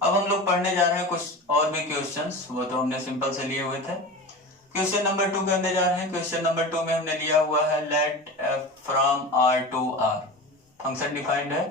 अब हम लोग पढ़ने जा रहे हैं कुछ और भी क्वेश्चंस, वो तो हमने सिंपल से लिए हुए थे। क्वेश्चन नंबर 2 करने जा रहे हैं। क्वेश्चन नंबर 2 में हमने लिया हुआ है let f from r to r। Function defined है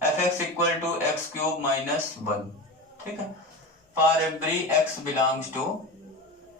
fx equal to x cube minus 1, ठीक है, for every x belongs to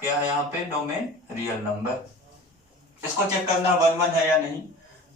क्या है यहाँ पे डोमेन रियल नंबर। इसको चेक करना 1 1 है या नहीं,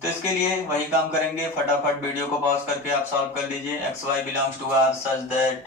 तो इसके लिए वही काम करेंगे, फटाफट वीडियो को पॉज करके आप सॉल्व कर लीजिए। X y belongs to r such that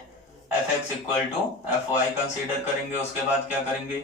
f x equal to f y consider करेंगे। उसके बाद क्या करेंगे,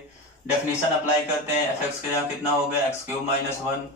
डेफिनेशन अप्लाई करते हैं। एफ एक्स के जहाँ कितना हो गया एक्स क्यूब माइनस 1,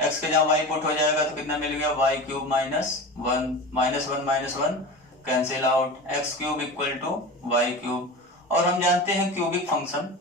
एक्स के जहाँ वाई पुट हो जाएगा तो कितना मिल गया वाई क्यूब माइनस 1, माइनस one cancel out, x cube equal to y cube. और हम जानते हैं क्यूबिक फंक्शन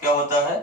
क्या होता है,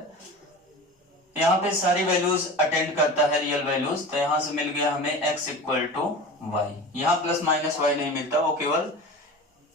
यहाँ पे सारी वैल्यूज अटेंड करता है रियल वैल्यूज। तो यहाँ से मिल गया हमें x इक्वल टू वाई, यहाँ प्लस माइनस वाई नहीं मिलता, वो केवल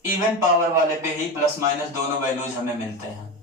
इवन पावर वाले पे ही प्लस माइनस दोनों वैल्यूज हमें मिलते हैं।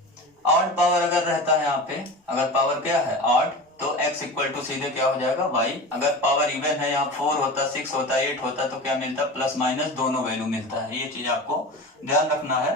ऑड पावर अगर रहता है यहाँ पे, अगर पावर क्या है ऑड, तो x इक्वल टू सीधे क्या हो जाएगा y। अगर पावर इवन है, यहाँ 4 होता 6 होता 8 होता तो क्या मिलता प्लस माइनस दोनों वैल्यू मिलता है। ये चीज आपको ध्यान रखना है।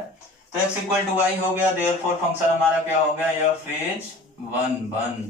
तो x इक्वल टू वाई हो गया, देयरफॉर फंक्शन हमारा क्या हो गया, एफ इज 1 1,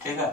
ठीक है।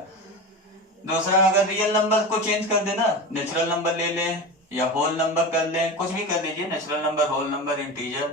दूसरा, अगर रियल नंबर को चेंज कर देना, नेचुरल नंबर ले लें या होल नंबर कर लें, कुछ भी कर लीजिए, natural number, whole number, integer,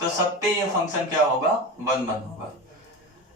तो सब पे ये फंक्शन क्या होगा 1 1 होगा।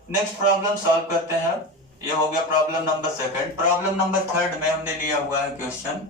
नेक्स्ट प्रॉब्लम सॉल्व करते हैं। ये हो गया प्रॉब्लम नंबर 2। प्रॉब्लम नंबर 3 में हमने लिया हुआ है question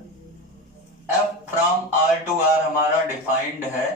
f from r to r हमारा डिफाइंड है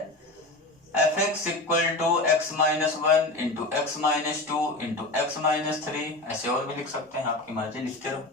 f x equal to x minus 1 into x minus 2 into x minus 3, ऐसे और भी लिख सकते हैं, आपकी मर्जी, लिखते रहो,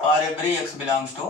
for every x belongs to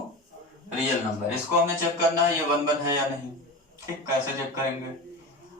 real number. इसको हमें चेक करना है ये 1 1 है या नहीं, ठीक। कैसे चेक करेंगे,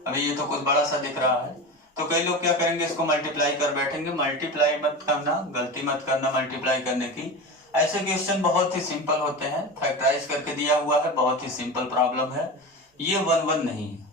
अभी ये तो कुछ बड़ा सा दिख रहा है, तो कई लोग क्या करेंगे, इसको मल्टीप्लाई कर बैठेंगे। मल्टीप्लाई मत करना, गलती मत करना मल्टीप्लाई करने की। ऐसे क्वेश्चन बहुत ही सिंपल होते हैं, फैक्टराइज करके दिया हुआ है, बहुत ही सिंपल प्रॉब्लम है। ये 1 1 नहीं है,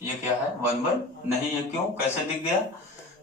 ये क्या है 1 1 नहीं है। क्यों, कैसे दिख गया,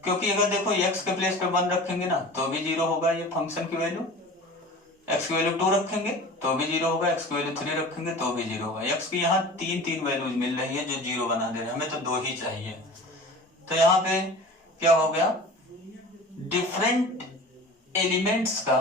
क्योंकि अगर देखो x के प्लेस पे 1 रखेंगे ना तो भी 0 होगा ये फंक्शन की वैल्यू, x की वैल्यू 2 रखेंगे तो भी 0 होगा, x की वैल्यू 3 रखेंगे तो भी 0 होगा। x की यहाँ 3 वैल्यूज मिल रही है जो 0 बना दे रहे हैं, हमें तो 2 ही चाहिए। तो यहाँ पे क्या हो गया, डिफरेंट एलिमेंट्स का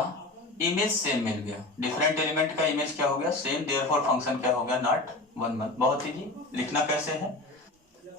इमेज सेम मिल गया, डिफरेंट एलिमेंट का इमेज क्या हो गया सेम, देयरफॉर फंक्शन क्या हो गया नॉट 1 1। बहुत ही जी, लिखना कैसे है,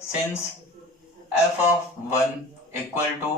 since f of 1 equal to,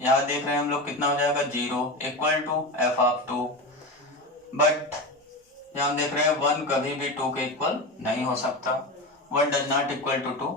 यहाँ देख रहे हैं हम लोग कितना हो जाएगा 0 equal to f of 2, but यहाँ हम देख रहे हैं 1 कभी भी 2 के इक्वल नहीं हो सकता, 1 डज नॉट इक्वल टू 2।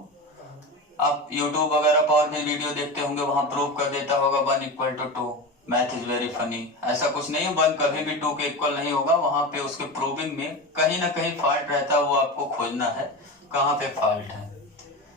आप YouTube वगैरह पर और भी वीडियो देखते होंगे, वहां प्रूव कर देता होगा 1 equal to 2, math is very funny. ऐसा कुछ नहीं है, 1 कभी भी 2 के इक्वल नहीं होगा, वहां पे उसके प्रूविंग में कहीं ना कहीं फॉल्ट रहता है, वो आपको खोजना है कहाँ पे फॉल्ट है।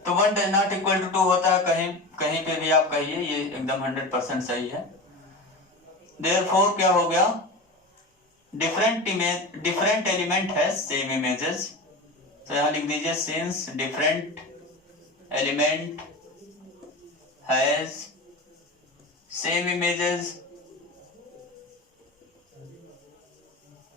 तो 1 डज नॉट इक्वल टू 2 होता है, कहीं कहीं पे भी आप कहिए, ये एकदम 100% सही है। देयरफॉर क्या हो गया, डिफरेंट एलिमेंट है सेम इमेजेस, तो यहां लिख दीजिए since different element has same images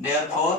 therefore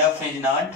f is not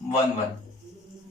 1 1,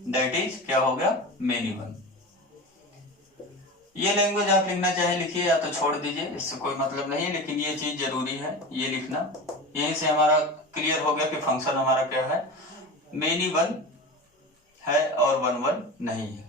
that is क्या हो गया मेनी 1। ये लैंग्वेज आप लिखना चाहे लिखिए या तो छोड़ दीजिए, इससे कोई मतलब नहीं है, लेकिन ये चीज जरूरी है ये लिखना। यहीं से हमारा क्लियर हो गया कि फंक्शन हमारा क्या है मेनी 1 है और 1 1 नहीं है।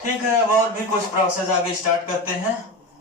ठीक है, अब और भी कुछ प्रोसेस आगे स्टार्ट करते हैं।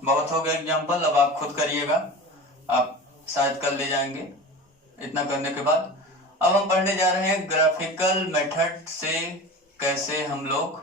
बहुत हो गया एग्जाम्पल, अब आप खुद करिएगा, आप शायद कर ले जाएंगे। इतना करने के बाद अब हम पढ़ने जा रहे हैं ग्राफिकल मेथड से कैसे हम लोग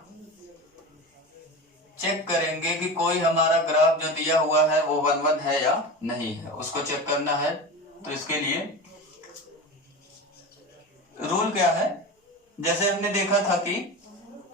चेक करेंगे कि कोई हमारा ग्राफ जो दिया हुआ है वो 1 1 है या नहीं है, उसको चेक करना है। तो इसके लिए रूल क्या है, जैसे हमने देखा था कि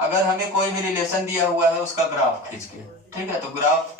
अगर हमें कोई भी रिलेशन दिया हुआ है उसका ग्राफ खींच के, ठीक है, तो ग्राफ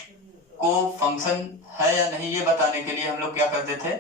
को फंक्शन है या नहीं ये बताने के लिए हम लोग क्या करते थे,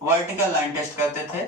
वर्टिकल लाइन टेस्ट करते थे।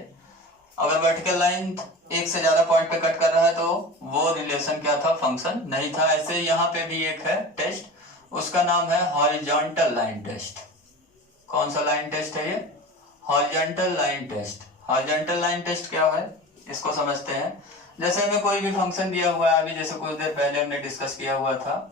अगर वर्टिकल लाइन एक से ज्यादा पॉइंट पे कट कर रहा है तो वो रिलेशन क्या था, फंक्शन नहीं था। ऐसे यहाँ पे भी एक है टेस्ट, उसका नाम है हॉरिजॉन्टल लाइन टेस्ट। कौन सा लाइन टेस्ट है ये, horizontal line test. Horizontal line test क्या है इसको समझते हैं। जैसे हमें कोई भी फंक्शन दिया हुआ है, अभी जैसे कुछ देर पहले हमने डिस्कस किया हुआ था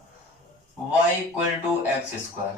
y equal to x square,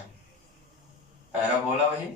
parabola, वही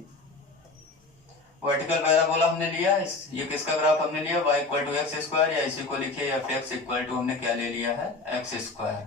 वर्टिकल पैराबोला हमने लिया। ये किसका ग्राफ हमने लिया, y equal to x square, या इसी को लिखिए एफ एक्स इक्वल टू हमने क्या ले लिया है, एक्स स्क्वायर।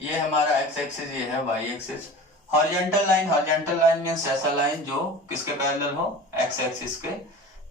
ये हमारा एक्स एक्सिस, ये है y axis. Horizontal line, horizontal line means ऐसा लाइन जो किसके पैरेलल हो, एक्स एक्सिस के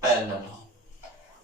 पैरेलल हो,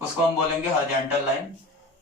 उसको हम बोलेंगे हॉरिजॉन्टल लाइन।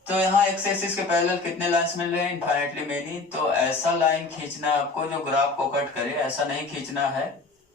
तो यहाँ एक्स एक्सिस के पैरेलल कितने लाइंस मिल रहे हैं, इनफाइनाइटली मेनी। तो ऐसा लाइन खींचना है आपको जो ग्राफ को कट करे। ऐसा नहीं खींचना है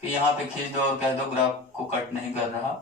कि यहाँ पे खींच दो और कह दो ग्राफ को कट नहीं कर रहा।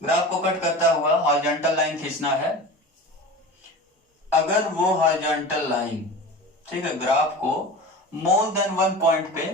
ग्राफ को कट करता हुआ हॉरिजॉन्टल लाइन खींचना है। अगर वो हॉरिजॉन्टल लाइन, ठीक है, ग्राफ को मोर देन वन पॉइंट पे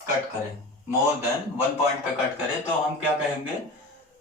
कट करे, मोर देन वन पॉइंट पे कट करे, तो हम क्या कहेंगे,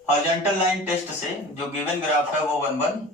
हॉरिजॉन्टल लाइन टेस्ट से जो गिवन ग्राफ है वो वन वन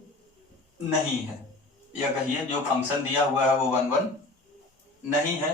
नहीं है, या कहिए जो फंक्शन दिया हुआ है वो वन वन नहीं है।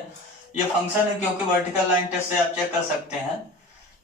ये फंक्शन है क्योंकि वर्टिकल लाइन टेस्ट से आप चेक कर सकते हैं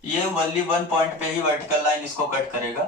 ये वनली वन पॉइंट पे ही वर्टिकल लाइन इसको कट करेगा।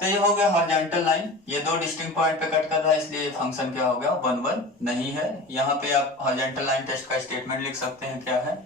तो ये हो गया हॉरिजॉन्टल लाइन, ये दो डिस्टिंक्ट पॉइंट पे कट कर रहा है, इसलिए फंक्शन क्या हो गया, वन वन नहीं है। यहाँ पे आप हॉरिजॉन्टल लाइन टेस्ट का स्टेटमेंट लिख सकते हैं, क्या है,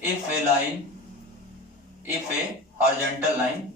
if a line, if a horizontal line,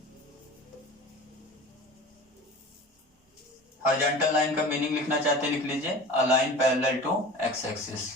horizontal line का मीनिंग लिखना चाहते हैं लिख लीजिए, a line parallel to x axis.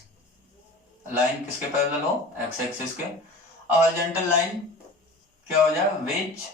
Line किसके पैरेलल हो, एक्स एक्सिस के। हॉरिजॉन्टल लाइन क्या हो जाए, which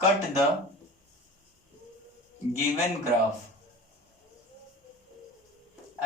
cut the given graph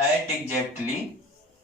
at exactly,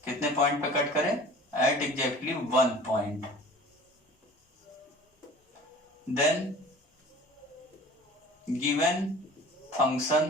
कितने पॉइंट पे कट करें, at exactly one point, then given function,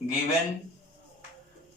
given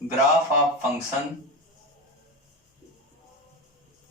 graph of function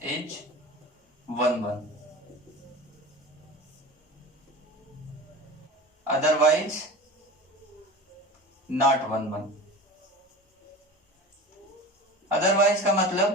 is 1 1, otherwise not 1 1। Otherwise का मतलब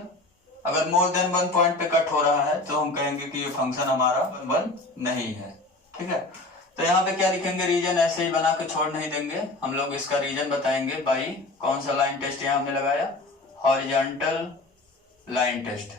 अगर मोर देन वन पॉइंट पे कट हो रहा है तो हम कहेंगे कि ये फंक्शन हमारा वन वन नहीं है, ठीक है। तो यहाँ पे क्या लिखेंगे, रीजन ऐसे ही बना के छोड़ नहीं देंगे, हम लोग इसका रीजन बताएंगे बाई कौन सा लाइन टेस्ट यहाँ हमने लगाया, horizontal line test.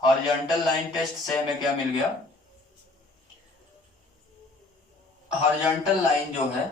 Horizontal line test से हमें क्या मिल गया, हॉरिजॉन्टल लाइन जो है,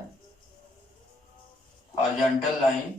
horizontal line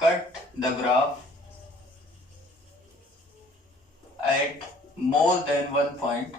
cut the graph at more than one point,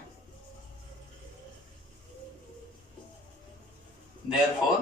therefore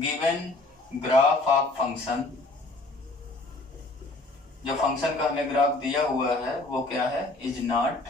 given graph of function, जो फंक्शन का हमें ग्राफ दिया हुआ है वो क्या है, इज नॉट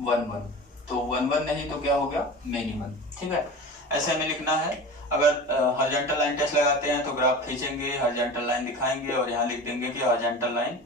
वन वन। तो वन वन नहीं तो क्या हो गया, मेनी वन, ठीक है। ऐसे हमें लिखना है। अगर हॉरिजॉन्टल लाइन टेस्ट लगाते हैं तो ग्राफ खींचेंगे, हॉरिजॉन्टल लाइन दिखाएंगे और यहाँ लिख देंगे कि हॉरिजॉन्टल लाइन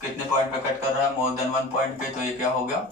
कितने पॉइंट पे कट कर रहा है, मोर देन वन पॉइंट पे, तो ये क्या हो गया,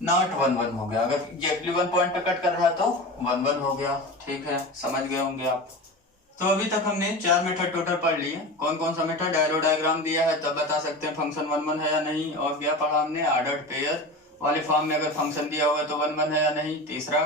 नॉट वन वन हो गया। अगर एग्जैक्टली वन पॉइंट पे कट कर रहा तो वन वन हो गया, ठीक है, समझ गए होंगे आप। तो अभी तक हमने 4 मेथड टोटल पढ़ लिए। कौन कौन सा मेथड, एरो डायग्राम दिया है तब बता सकते हैं फंक्शन वन वन है या नहीं। और क्या पढ़ा हमने, ऑर्डर्ड पेयर वाले फॉर्म में अगर फंक्शन दिया हुआ तो वन वन है या नहीं। तीसरा,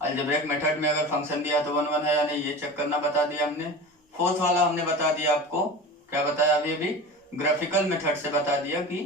अलजेब्रिक मेथड में अगर फंक्शन दिया तो वन वन है या नहीं, ये चेक करना बता दिया हमने। फोर्थ वाला हमने बता दिया आपको, क्या बताया अभी ग्राफिकल मेथड से बता दिया कि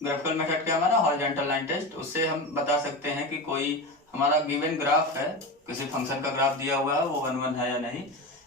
ग्राफिकल मेथड क्या हमारा, हॉरिजॉन्टल लाइन टेस्ट। उससे हम बता सकते हैं कि कोई हमारा गिवन ग्राफ है, किसी फंक्शन का ग्राफ दिया हुआ है, वो वन वन है या नहीं।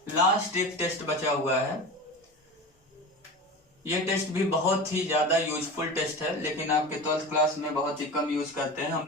लास्ट एक टेस्ट बचा हुआ है, ये टेस्ट भी बहुत ही ज्यादा यूजफुल टेस्ट है, लेकिन आपके 12th क्लास में बहुत ही कम यूज करते हैं।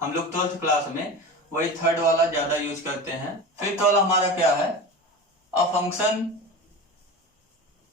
हम लोग 12th क्लास में वही थर्ड वाला ज्यादा यूज करते हैं। फिफ्थ वाला हमारा क्या है, अ फंक्शन,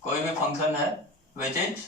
कोई भी फंक्शन है विच इज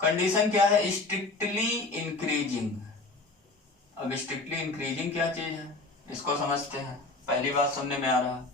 कंडीशन क्या है, स्ट्रिक्टली इंक्रीजिंग। अब स्ट्रिक्टली इंक्रीजिंग क्या चीज है इसको समझते हैं, पहली बात सुनने में आ रहा है।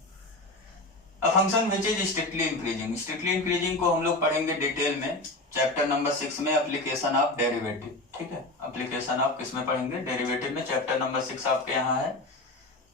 A function which is strictly increasing, strictly increasing को हम लोग पढ़ेंगे डिटेल में चैप्टर नंबर 6 में, एप्लीकेशन ऑफ डेरिवेटिव। ठीक है, एप्लीकेशन ऑफ किस में पढ़ेंगे, डेरिवेटिव में, चैप्टर नंबर 6 आपके यहाँ है।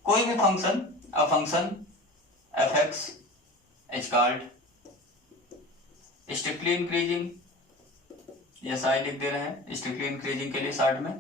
कोई भी function, a function f x is called strictly increasing, yes I लिख दे रहे हैं स्ट्रिक्टली इंक्रीजिंग के लिए शॉर्ट में,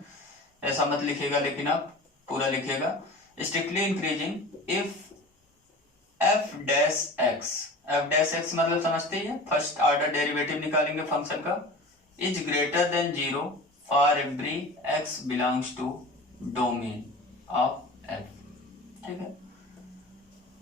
ऐसा मत लिखिएगा लेकिन आप पूरा लिखिएगा। Strictly increasing if f dash x, f dash x मतलब समझते ही है, फर्स्ट ऑर्डर डेरिवेटिव निकालेंगे फंक्शन का, is greater than 0 for every x belongs to domain of f. ठीक है,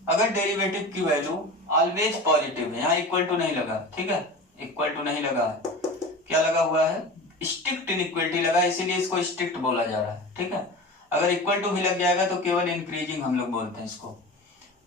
अगर डेरिवेटिव की वैल्यू ऑलवेज पॉजिटिव है, यहाँ इक्वल टू नहीं लगा, ठीक है, इक्वल टू नहीं लगा है, क्या लगा हुआ है, स्ट्रिक्ट इनइक्वलिटी लगा, इसीलिए इसको स्ट्रिक्ट बोला जा रहा है। ठीक है, अगर इक्वल टू भी लग जाएगा तो केवल इंक्रीजिंग हम लोग बोलते हैं इसको।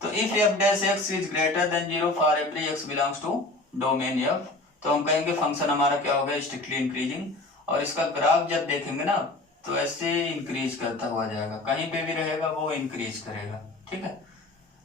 तो if f dash x is greater than 0 for every x belongs to domain f, तो हम कहेंगे फंक्शन हमारा क्या हो गया, स्ट्रिक्टली इंक्रीजिंग। और इसका ग्राफ जब देखेंगे ना तो ऐसे इंक्रीज करता हुआ जाएगा, कहीं पे भी रहेगा वो इंक्रीज करेगा। ठीक है,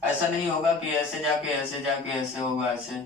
ऐसा नहीं होगा कि ऐसे जाके ऐसे होगा ऐसे,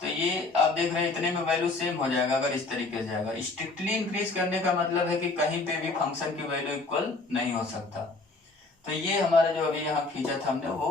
तो ये आप देख रहे हैं इतने में वैल्यू सेम हो जाएगा अगर इस तरीके से जाएगा। स्ट्रिक्टली इंक्रीज करने का मतलब है कि कहीं पे भी फंक्शन की वैल्यू इक्वल नहीं हो सकता। तो ये हमारा जो अभी यहाँ खींचा था हमने वो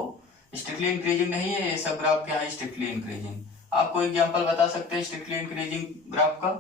स्ट्रिक्टली इंक्रीजिंग नहीं है, ये सब ग्राफ क्या है स्ट्रिक्टली इंक्रीजिंग। आप कोई एग्जांपल बता सकते हैं स्ट्रिक्टली इंक्रीजिंग ग्राफ का,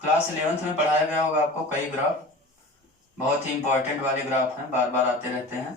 क्लास 11th में पढ़ाया गया होगा आपको, कई ग्राफ बहुत ही इंपॉर्टेंट वाले ग्राफ हैं, बार बार आते रहते हैं।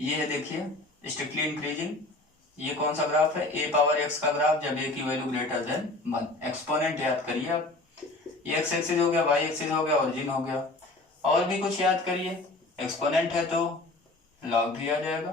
ये है देखिए स्ट्रिक्टली इंक्रीजिंग, ये कौन सा ग्राफ है, ए पावर एक्स का ग्राफ जब ए की वैल्यू ग्रेटर देन 1। एक्सपोनेंट याद करिए आप, ये एक्स एक्सिस हो गया, वाई एक्सिस हो गया, ओरिजिन हो गया, और भी कुछ याद करिए, एक्सपोनेंट है तो लॉग भी आ जाएगा।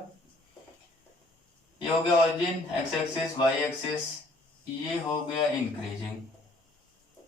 ये हो गया origin, x axis, y axis, ये हो गया इंक्रीजिंग।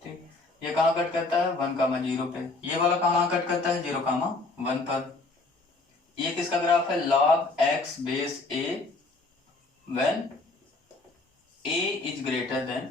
ठीक, ये कहाँ कट करता है 1,0 पे, ये वाला कहाँ कट करता है 0,1 पर। ये किसका ग्राफ है, log x base a when a is greater than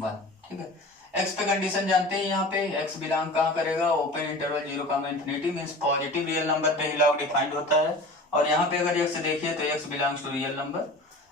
1। ठीक है, x पे कंडीशन जानते हैं, यहाँ पे x बिलोंग कहाँ करेगा, open interval 0,∞ means positive real number पे ही log डिफाइंड होता है। और यहाँ पे अगर x देखिए तो x belongs to real number,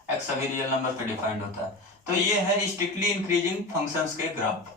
x सभी रियल नंबर पे डिफाइंड होता है। तो ये है स्ट्रिक्टली इंक्रीजिंग फंक्शंस के ग्राफ।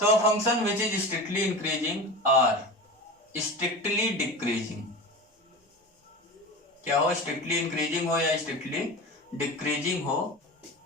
तो function which is strictly increasing और स्ट्रिक्टली डिक्रीजिंग, क्या हो, स्ट्रिक्टली इंक्रीजिंग हो या स्ट्रिक्टली डिक्रीजिंग हो,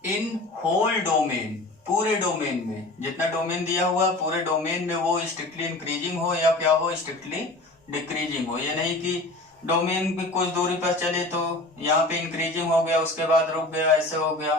इन होल डोमेन, पूरे डोमेन में, जितना डोमेन दिया हुआ पूरे डोमेन में वो स्ट्रिक्टली इंक्रीजिंग हो या क्या हो, स्ट्रिक्टली डिक्रीजिंग हो। ये नहीं कि डोमेन पे कुछ दूरी पर चले तो यहाँ पे इंक्रीजिंग हो गया उसके बाद रुक गया, ऐसे हो गया,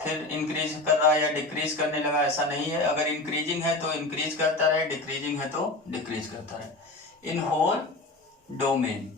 फिर इंक्रीज कर रहा है या डिक्रीज करने लगा, ऐसा नहीं है। अगर इंक्रीजिंग है तो इंक्रीज करता रहे, डिक्रीजिंग है तो डिक्रीज करता रहे, इन होल डोमेन।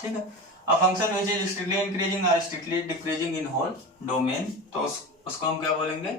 ठीक है, a function which is strictly increasing और strictly decreasing in whole domain, तो उसको हम क्या बोलेंगे,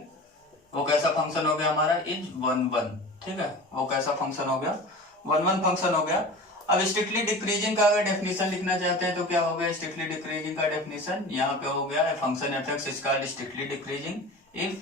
वो कैसा फंक्शन हो गया हमारा, इज 1,1। ठीक है, वो कैसा फंक्शन हो गया, 1,1 फंक्शन हो गया। अब स्ट्रिक्टली डिक्रीजिंग का अगर डेफिनेशन लिखना चाहते हैं तो क्या हो गया, स्ट्रिक्टली डिक्रीजिंग का डेफिनेशन यहाँ पे हो गया, function f x is called strictly decreasing if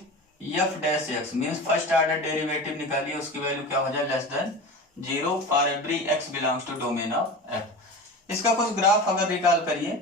f dash x means first order derivative निकालिए, उसकी वैल्यू क्या हो जाए, less than 0 for every x belongs to domain of f. इसका कुछ ग्राफ अगर रिकॉल करिए,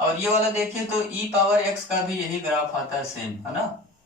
और ये वाला देखिए तो e पावर x का भी यही ग्राफ आता है, सेम है ना,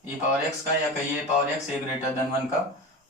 e पावर x का या कहिए पावर x ए ग्रेटर देन 1 का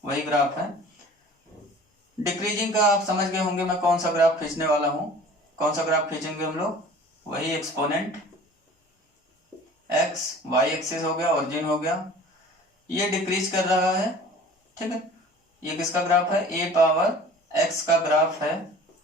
वही ग्राफ है। डिक्रीजिंग का आप समझ गए होंगे मैं कौन सा ग्राफ खींचने वाला हूं, कौन सा ग्राफ खींचेंगे हम लोग, वही एक्सपोनेंट x, y एक्सिस हो गया, ओरिजिन हो गया, ये डिक्रीज कर रहा है। ठीक है, ये किसका ग्राफ है, a पावर x का ग्राफ है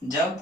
जब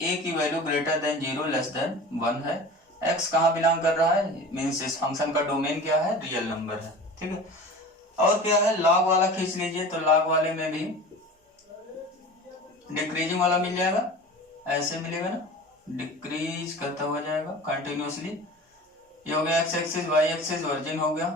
a की value greater than 0 less than 1 है। x कहाँ बिलोंग कर रहा है, मींस इस फंक्शन का डोमेन क्या है, रियल नंबर है। ठीक है, और क्या है, लॉग वाला खींच लीजिए, तो लॉग वाले में भी डिक्रीजिंग वाला मिल जाएगा, ऐसे मिलेगा ना, डिक्रीज करता हुआ जाएगा कंटिन्यूअसली। ये हो गया x axis, y axis, origin हो गया,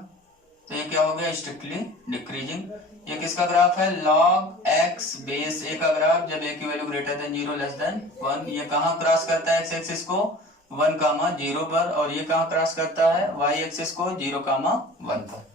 तो ये क्या हो गया, स्ट्रिक्टली डिक्रीजिंग। ये किसका ग्राफ है, log x बेस a का ग्राफ जब a की value greater than 0 less than 1। ये कहाँ क्रॉस करता है x एक्सिस को 1,0 पर, और ये कहाँ क्रॉस करता है y एक्सिस को 0,1 पर।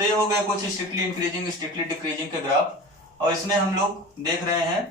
तो ये हो गया कुछ स्ट्रिक्टली इंक्रीजिंग स्ट्रिक्टली डिक्रीजिंग के ग्राफ। और इसमें हम लोग देख रहे हैं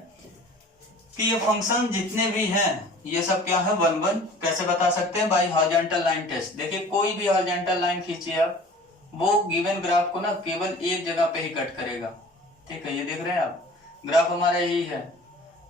कि ये फंक्शन जितने भी हैं ये सब क्या है, वन वन कैसे बता सकते हैं, बाई हॉरिजॉन्टल लाइन टेस्ट। देखिए कोई भी हॉरिजॉन्टल लाइन खींचिए आप, वो गिवन ग्राफ को ना केवल एक जगह पे ही कट करेगा। ठीक है, ये देख रहे हैं आप, ग्राफ हमारा यही है,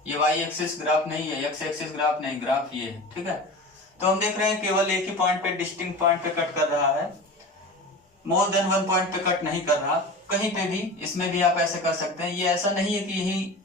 ये वाई एक्सिस ग्राफ नहीं है, एक्स एक्सिस ग्राफ नहीं, ग्राफ ये है। ठीक है, तो हम देख रहे हैं केवल एक ही पॉइंट पे, डिस्टिंक्ट पॉइंट पे कट कर रहा है, मोर देन वन पॉइंट पे कट नहीं कर रहा कहीं पे भी। इसमें भी आप ऐसे कर सकते हैं, ये ऐसा नहीं है कि यही,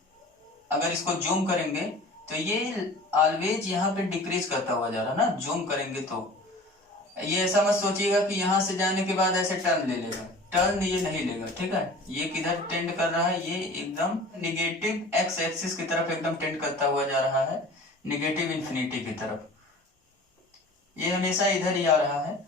अगर इसको जूम करेंगे तो ये ऑलवेज यहाँ पे डिक्रीज करता हुआ जा रहा है ना, जूम करेंगे तो ये ऐसा मत सोचिएगा कि यहाँ से जाने के बाद ऐसे टर्न ले लेगा, टर्न ये नहीं लेगा। ठीक है, ये किधर टेंड कर रहा है, ये एकदम निगेटिव एक्स एक्सिस की तरफ एकदम टेंड करता हुआ जा रहा है, निगेटिव इन्फिनिटी की तरफ, ये हमेशा इधर ही आ रहा है,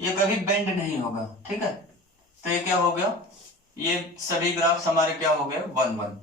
ये कभी बेंड नहीं होगा। ठीक है, तो ये क्या हो गया, ये सभी ग्राफ्स हमारे क्या हो गए, वन वन।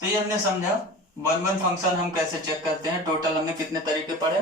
तो ये हमने समझा वन वन फंक्शन हम कैसे चेक करते हैं। टोटल हमने कितने तरीके पढ़े,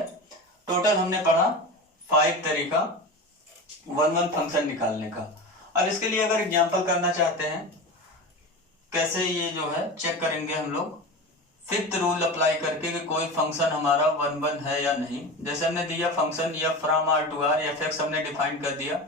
टोटल हमने पढ़ा 5 तरीका वन वन फंक्शन निकालने का। अब इसके लिए अगर एग्जांपल करना चाहते हैं कैसे ये जो है चेक करेंगे हम लोग, फिफ्थ रूल अप्लाई करके कि कोई फंक्शन हमारा वन वन है या नहीं। जैसे हमने दिया function f from R to R, f x हमने डिफाइन कर दिया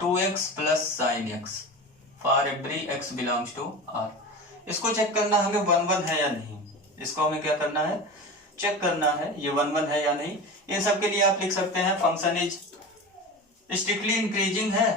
2x plus sine x for every x belongs to R. इसको चेक करना हमें वन वन है या नहीं, इसको हमें क्या करना है, चेक करना है ये वन वन है या नहीं। इन सब के लिए आप लिख सकते हैं फंक्शन इज स्ट्रिक्टली इंक्रीजिंग है,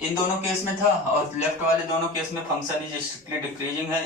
इन दोनों केस में था, और लेफ्ट वाले दोनों केस में फंक्शन इज स्ट्रिक्टली डिक्रीजिंग है,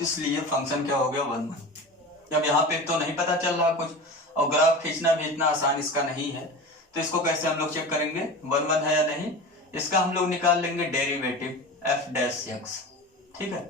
इसलिए फंक्शन क्या हो गया, वन वन। अब यहाँ पे तो नहीं पता चल रहा कुछ, और ग्राफ खींचना भी इतना आसान इसका नहीं है, तो इसको कैसे हम लोग चेक करेंगे वन वन है या नहीं। इसका हम लोग निकाल लेंगे डेरिवेटिव एफ डैश एक्स। ठीक है,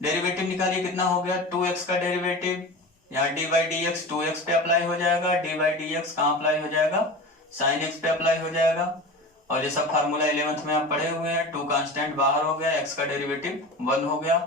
डेरिवेटिव निकालिए, कितना हो गया 2x का डेरिवेटिव, यहाँ D by D x 2x पे अप्लाई हो जाएगा, डी बाई डी एक्स कहाँ अप्लाई हो जाएगा, साइन एक्स पे अप्लाई हो जाएगा। और ये सब फार्मूला 11th में आप पढ़े हुए हैं, 2 कांस्टेंट बाहर हो गया, x का डेरिवेटिव 1 हो गया,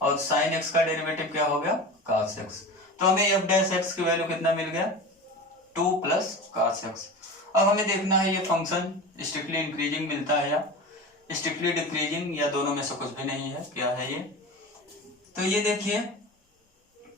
और साइन एक्स का डेरिवेटिव क्या हो गया, cos x। तो हमें f डैश x की वैल्यू कितना मिल गया, 2 प्लस cos x। अब हमें देखना है ये फंक्शन स्ट्रिक्टली इंक्रीजिंग मिलता है या स्ट्रिक्टली डिक्रीजिंग, या दोनों में से कुछ भी नहीं है, क्या है ये। तो ये देखिए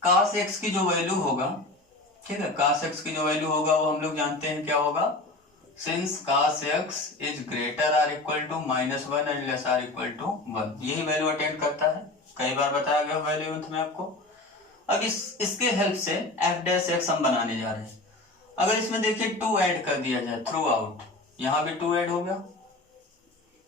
cos x की जो वैल्यू होगा, ठीक है, cos x की जो वैल्यू होगा वो हम लोग जानते हैं क्या होगा, since cos x is greater or equal to -1 and less or equal to 1, यही वैल्यू अटेंड करता है, कई बार बताया गया वैल्यू में आपको। अब इसके हेल्प से एफ डैश एक्स हम बनाने जा रहे हैं। अगर इसमें देखिए 2 ऐड कर दिया जाए थ्रू आउट, यहाँ भी 2 ऐड हो गया,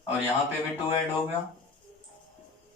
और यहाँ पे भी 2 ऐड हो गया,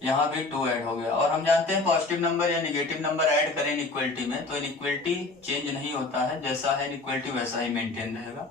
यहाँ भी 2 ऐड हो गया। और हम जानते हैं पॉजिटिव नंबर या नेगेटिव नंबर ऐड करें इनइक्वलिटी में तो इनइक्वलिटी चेंज नहीं होता है, जैसा है इनइक्वलिटी वैसा ही मेंटेन रहेगा।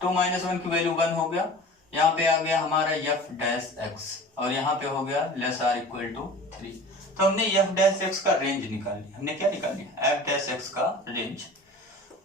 2 - 1 की वैल्यू 1 हो गया, यहाँ पे आ गया हमारा एफ डैश एक्स, और यहाँ पे हो गया लेस आर इक्वल टू 3। तो हमने एफ डैश एक्स का रेंज निकाल लिया, हमने क्या निकाल लिया, एफ डैश एक्स का रेंज,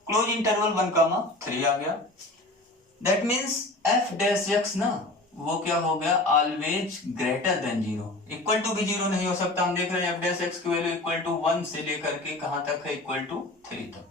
क्लोज इंटरवल 1, 3 आ गया। That means f dash x ना वो क्या हो गया, always greater than 0, equal to भी 0 नहीं हो सकता। हम देख रहे हैं एफ डैश एक्स की वैल्यू इक्वल टू 1 से लेकर के कहां तक है, इक्वल टू 3 तक।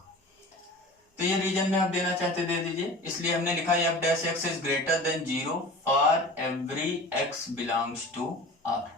तो ये रीजन में आप देना चाहते दे दीजिए, इसलिए हमने लिखा है f dash x is greater than 0 for every x belongs to R.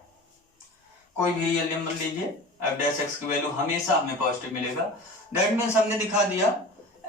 कोई भी ये नंबर लीजिए, एफ डैश एक्स की वैल्यू हमेशा हमें पॉजिटिव मिलेगा। दैट मीन्स हमने दिखा दिया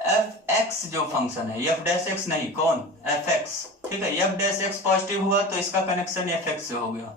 एफ एक्स जो फंक्शन है, एफ डैश एक्स नहीं, कौन, एफ एक्स। ठीक है, एफ डैश एक्स पॉजिटिव हुआ तो इसका कनेक्शन एफ एक्स से हो गया।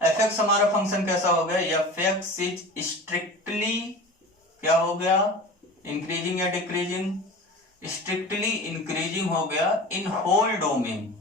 एफ एक्स हमारा फंक्शन कैसा हो गया, एफ एक्स इज स्ट्रिक्टली क्या हो गया, इंक्रीजिंग या डिक्रीजिंग, स्ट्रिक्टली इंक्रीजिंग हो गया in whole domain.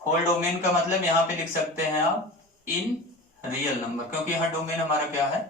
Whole domain का मतलब यहां पे लिख सकते हैं आप इन रियल नंबर, क्योंकि यहाँ डोमेन हमारा क्या है,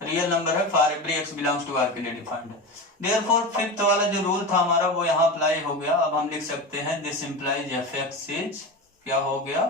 रियल नंबर है, for every x belongs to R के लिए डिफाइंड है। देयरफॉर फिफ्थ वाला जो रूल था हमारा वो यहाँ अप्लाई हो गया। अब हम लिख सकते हैं this implies F x is क्या हो गया,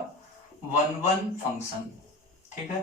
1-1 फंक्शन। ठीक है,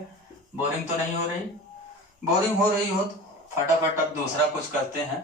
बोरिंग तो नहीं हो रही, बोरिंग हो रही हो तो फटाफट अब दूसरा कुछ करते हैं।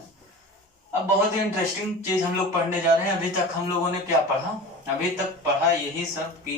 अब बहुत ही इंटरेस्टिंग चीज हम लोग पढ़ने जा रहे हैं। अभी तक हम लोगों ने क्या पढ़ा, अभी तक पढ़ा यही सब कि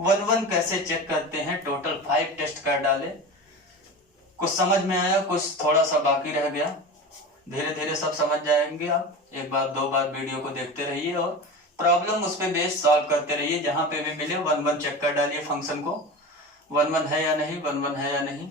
1-1 कैसे चेक करते हैं। टोटल 5 टेस्ट कर डाले, कुछ समझ में आया, कुछ थोड़ा सा बाकी रह गया। धीरे धीरे सब समझ जाएंगे आप, एक बार 2 बार वीडियो को देखते रहिए और प्रॉब्लम उस पे बेस्ड सॉल्व करते रहिए, जहां पे भी मिले 1 1 चेक कर डालिए फंक्शन को, 1 1 है या नहीं, 1 1 है या नहीं,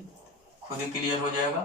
खुद ही क्लियर हो जाएगा।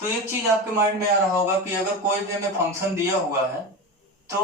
तो एक चीज आपके माइंड में आ रहा होगा कि अगर कोई भी हमें फंक्शन दिया हुआ है तो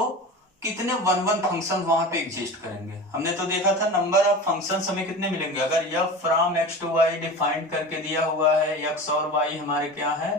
कितने 1 1 फंक्शन वहां पे एग्जिस्ट करेंगे। हमने तो देखा था नंबर ऑफ फंक्शंस हमें कितने मिलेंगे, अगर f from x to y defined करके दिया हुआ है, x और y हमारे क्या है,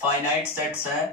फाइनाइट सेट्स है,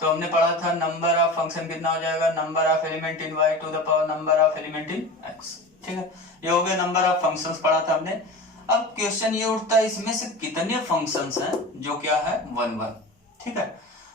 तो हमने पढ़ा था नंबर ऑफ फंक्शन कितना हो जाएगा, number of element in y to the power number of element in x। ठीक है, ये हो गया नंबर ऑफ फंक्शंस पढ़ा था हमने। अब क्वेश्चन ये उठता है इसमें से कितने फंक्शंस हैं जो क्या है 1 1। ठीक है,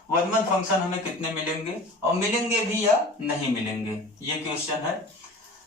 1 1 फंक्शन हमें कितने मिलेंगे और मिलेंगे भी या नहीं मिलेंगे, ये क्वेश्चन है।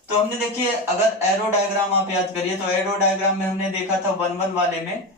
तो हमने देखिए अगर एरो डायग्राम आप याद करिए तो एरो डायग्राम में हमने देखा था 1 1 वाले में,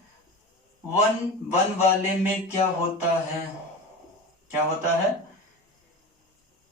1 1 वाले में क्या होता है, क्या होता है,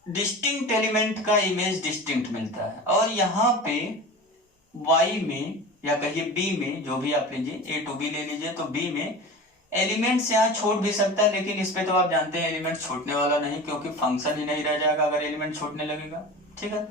डिस्टिंक्ट एलिमेंट का इमेज डिस्टिंक्ट मिलता है। और यहाँ पे y में या कहिए b में, जो भी आप लीजिए, a टू b ले लीजिए, तो b में एलिमेंट्स यहाँ छोड़ भी सकता है, लेकिन इस पे तो आप जानते हैं एलिमेंट छोड़ने वाला नहीं, क्योंकि फंक्शन ही नहीं रह जाएगा अगर एलिमेंट छोड़ने लगेगा। ठीक है,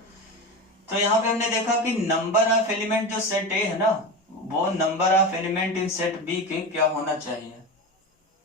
तो यहाँ पे हमने देखा कि नंबर ऑफ एलिमेंट जो सेट ए है ना, वो number of element in set B के क्या होना चाहिए,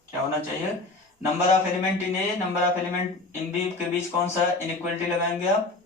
क्या होना चाहिए, number of element in A number of element in B के बीच कौन सा इनइक्वलिटी लगाएंगे आप,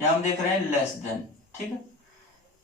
यहाँ हम देख रहे हैं लेस देन। ठीक है,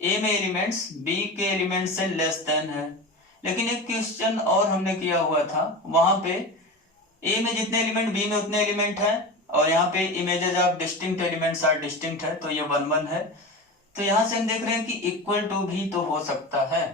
ए में एलिमेंट्स बी के एलिमेंट से लेस देन है, लेकिन एक क्वेश्चन और हमने किया हुआ था, वहां पे ए में जितने एलिमेंट बी में उतने एलिमेंट हैं, और यहाँ पे images of distinct elements are distinct है, तो ये 1 1 है। तो यहां से हम देख रहे हैं कि इक्वल टू भी तो हो सकता है,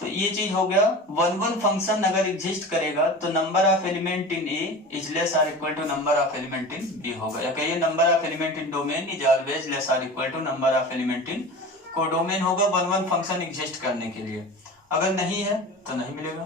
तो ये चीज हो गया। 1 1 फंक्शन अगर एग्जिस्ट करेगा तो number of element in A is less or equal to number of element in B होगा, या कहिए number of element in domain is always less or equal to number of element in codomain होगा 1 1 function exist करने के लिए, अगर नहीं है तो नहीं मिलेगा।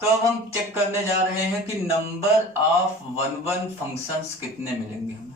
तो अब हम चेक करने जा रहे हैं कि नंबर ऑफ 1 1 फंक्शंस कितने मिलेंगे हमें,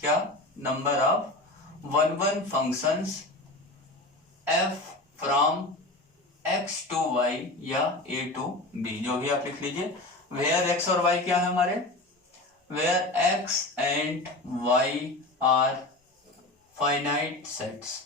क्या number of 1 1 functions f from x to y या a टू b, जो भी आप लिख लीजिए, वेयर x और y क्या है हमारे, where x and y are finite sets.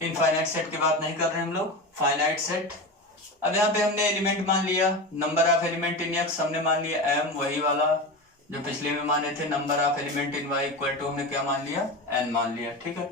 Infinite set की बात नहीं कर रहे हम लोग, फाइनाइट सेट। अब यहाँ पे हमने एलिमेंट मान लिया, number of element in x हमने मान लिया m, वही वाला जो पिछले में माने थे, number of element in y equal to हमने क्या मान लिया, n मान लिया। ठीक है,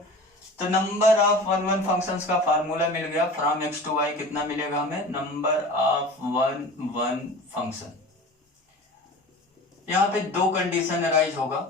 तो नंबर ऑफ 1 1 फंक्शंस का फार्मूला मिल गया, फ्रॉम x टू y कितना मिलेगा हमें, नंबर ऑफ 1 1 फंक्शन। यहाँ पे दो कंडीशन अराइज होगा,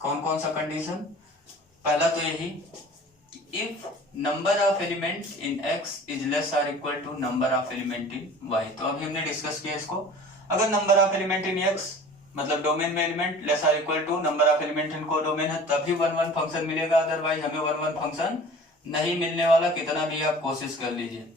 कौन कौन सा कंडीशन, पहला तो यही, if number of element in x is less or equal to number of element in y। तो अभी हमने डिस्कस किया इसको, अगर number of element in x मतलब डोमेन में एलिमेंट लेस और equal to number of element in codomain है, तभी 1 1 फंक्शन मिलेगा, अदरवाइज हमें 1 1 फंक्शन नहीं मिलने वाला, कितना भी आप कोशिश कर लीजिए।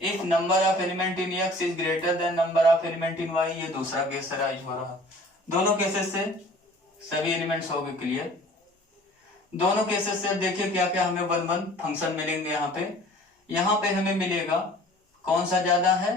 If number of element in x is greater than number of element in y, ये दूसरा केस अराइज हो रहा, दोनों केसेस से सभी एलिमेंट्स हो गए क्लियर। दोनों केसेस से देखिए क्या क्या हमें 1 1 फंक्शन मिलेंगे। यहाँ पे हमें मिलेगा कौन सा ज्यादा है,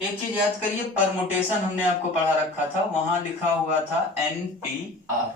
एक चीज याद करिए, परमुटेशन हमने आपको पढ़ा रखा था, वहां लिखा हुआ था NPR।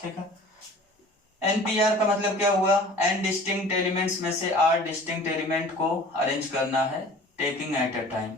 ठीक है, NPR का मतलब क्या हुआ, n डिस्टिंक्ट एलिमेंट्स में से r डिस्टिंक्ट एलिमेंट को अरेंज करना है टेकिंग एट अ टाइम,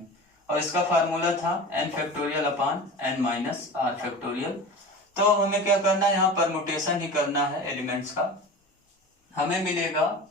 और इसका फार्मूला था n factorial upon n minus r factorial. तो हमें क्या करना है, यहाँ परमुटेशन ही करना है एलिमेंट्स का। हमें मिलेगा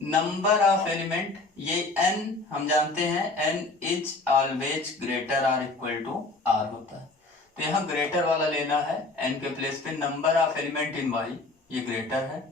नंबर ऑफ एलिमेंट, ये n हम जानते हैं n is always greater or equal to r होता है, तो यहाँ ग्रेटर वाला लेना है, n के प्लेस पे number of element in y ये ग्रेटर है,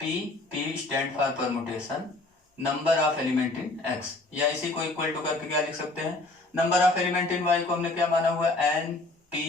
p stand for permutation, number of element in x, या इसी को इक्वल टू करके क्या लिख सकते हैं, number of element in y को हमने क्या माना हुआ n p,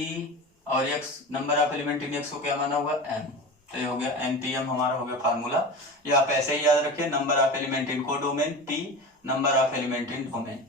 और x number of element in x को क्या माना हुआ m, तो ये हो गया npm हमारा हो गया फार्मूला। ये आप ऐसे ही याद रखिए, number of element in codomain p, number of element in domain.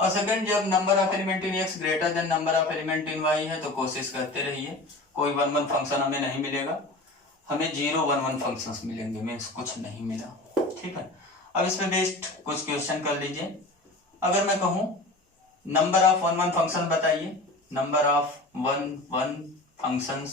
और सेकंड, जब number of element in x greater than number of element in y है, तो कोशिश करते रहिए कोई 1 1 फंक्शन हमें नहीं मिलेगा, हमें 0 1 1 फंक्शंस मिलेंगे, मीन्स कुछ नहीं मिला। ठीक है, अब इस पे बेस्ड कुछ क्वेश्चन कर लीजिए। अगर मैं कहूं नंबर ऑफ 1 1 फंक्शन बताइए, number of 1 1 functions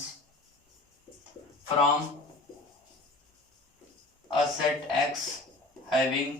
from a set X having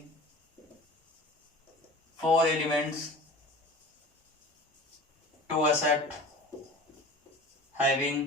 4 elements to a set having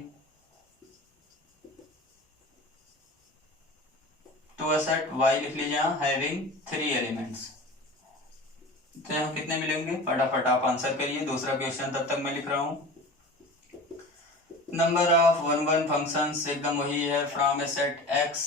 Y लिख लीजिए यहाँ having 3 elements। तो यहाँ कितने मिलेंगे, फटाफट आप आंसर करिए। दूसरा क्वेश्चन तब तक मैं लिख रहा हूँ। Number of one one functions एकदम वही है, from a set X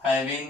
having,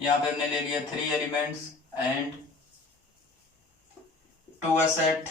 यहाँ पे हमने ले लिया 3 elements, and to a set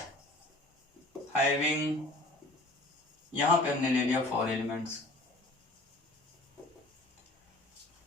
having, यहाँ पे हमने ले लिया 4 एलिमेंट्स।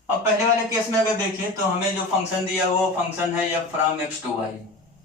अब पहले वाले केस में अगर देखिए तो हमें जो फंक्शन दिया वो फंक्शन है f from x to y,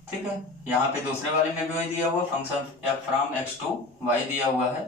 ठीक है। यहाँ पे दूसरे वाले में भी वही दिया हुआ function f from x to y दिया हुआ है।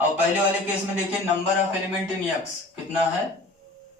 और पहले वाले केस में देखिए number of element in x कितना है,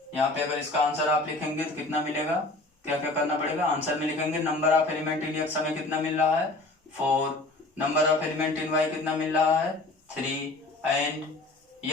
यहाँ पे अगर इसका आंसर आप लिखेंगे तो कितना मिलेगा, क्या क्या करना पड़ेगा, आंसर में लिखेंगे number of element in x हमें कितना मिल रहा है 4, number of element in y कितना मिल रहा है 3, एंड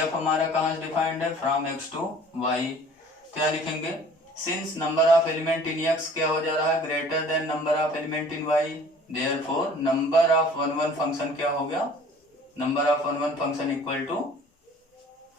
f हमारा कहाँ से डिफाइंड है फ्रॉम x टू y। क्या लिखेंगे, since number of element in x क्या हो जा रहा है greater than number of element in y, therefore number of one one function क्या हो गया, number of one one function equal to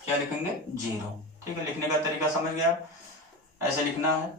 क्या लिखेंगे 0, ठीक है। लिखने का तरीका समझ गया, ऐसे लिखना है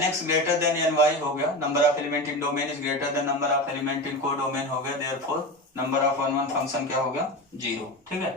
nx ग्रेटर देन ny हो गया, number of element in domain is greater than number of element in को डोमेन हो गया, therefore number of one one function क्या हो गया 0, ठीक है।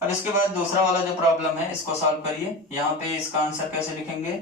अब इसके बाद दूसरा वाला जो प्रॉब्लम है इसको सॉल्व करिए। यहाँ पे इसका आंसर कैसे लिखेंगे,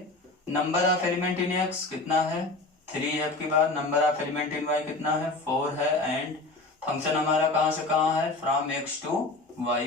number of element in x कितना है 3f के बाद number of element in y कितना है 4 है, एंड फंक्शन हमारा कहाँ से कहाँ है फ्रॉम x टू y।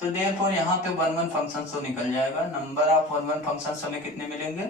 तो देयरफॉर यहाँ पे वन वन फंक्शन तो निकल जाएगा, number of one one function हमें कितने मिलेंगे,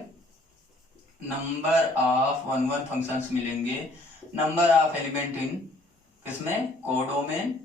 number of one one function मिलेंगे नंबर ऑफ एलिमेंट इन किसमें codomain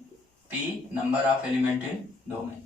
p, number of element in domain.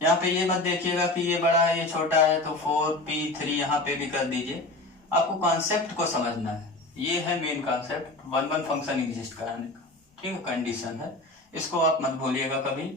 यहाँ पे ये मत देखिएगा कि ये बड़ा है ये छोटा है तो 4p3 यहाँ पे भी कर दीजिए, आपको कॉन्सेप्ट को समझना है, ये है main concept one one function exist कराने का, ठीक है, कंडीशन है, इसको आप मत भूलिएगा कभी।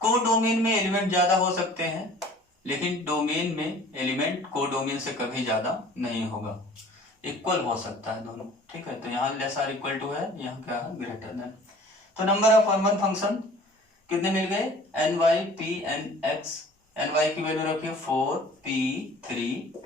को डोमेन में एलिमेंट ज्यादा हो सकते हैं लेकिन डोमेन में एलिमेंट को डोमेन से कभी ज्यादा नहीं होगा, इक्वल हो सकता है दोनों, ठीक है। तो यहाँ लेस आर इक्वल टू है, यहाँ क्या है ग्रेटर देन। तो number of one one function कितने मिल गए ny p n x, ny की वैल्यू रखिए 4p3,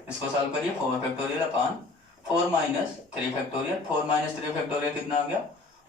इसको सॉल्व करिए 4 factorial upon 4 minus 3 factorial, 4 minus 3 factorial कितना हो गया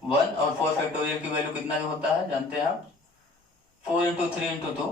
1, और 4 फैक्टोरियल की वैल्यू कितना जो होता है जानते हैं आप, 4 इंटू 3 इंटू 2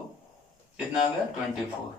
कितना हो गया 24।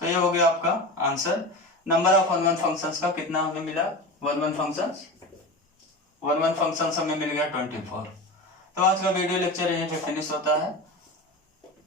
तो ये हो गया आपका answer, number of one one functions का कितना हमें मिला, वन वन फंक्शन हमें मिल गया 24। तो आज का वीडियो लेक्चर यहीं पे फिनिश होता है।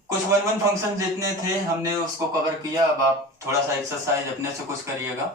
कुछ वन वन फंक्शन जितने थे हमने उसको कवर किया, अब आप थोड़ा सा एक्सरसाइज अपने से कुछ करिएगा।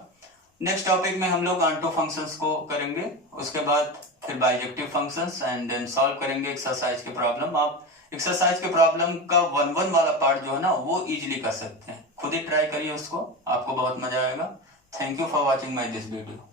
नेक्स्ट टॉपिक में हम लोग ऑनटू फंक्शंस को करेंगे, उसके बाद फिर bijective functions, and then solve करेंगे एक्सरसाइज के प्रॉब्लम। आप एक्सरसाइज के प्रॉब्लम का वन वन वाला पार्ट जो है ना वो इजिली कर सकते हैं, खुद ही ट्राई करिए उसको, आपको बहुत मजा आएगा। Thank you for watching my this video.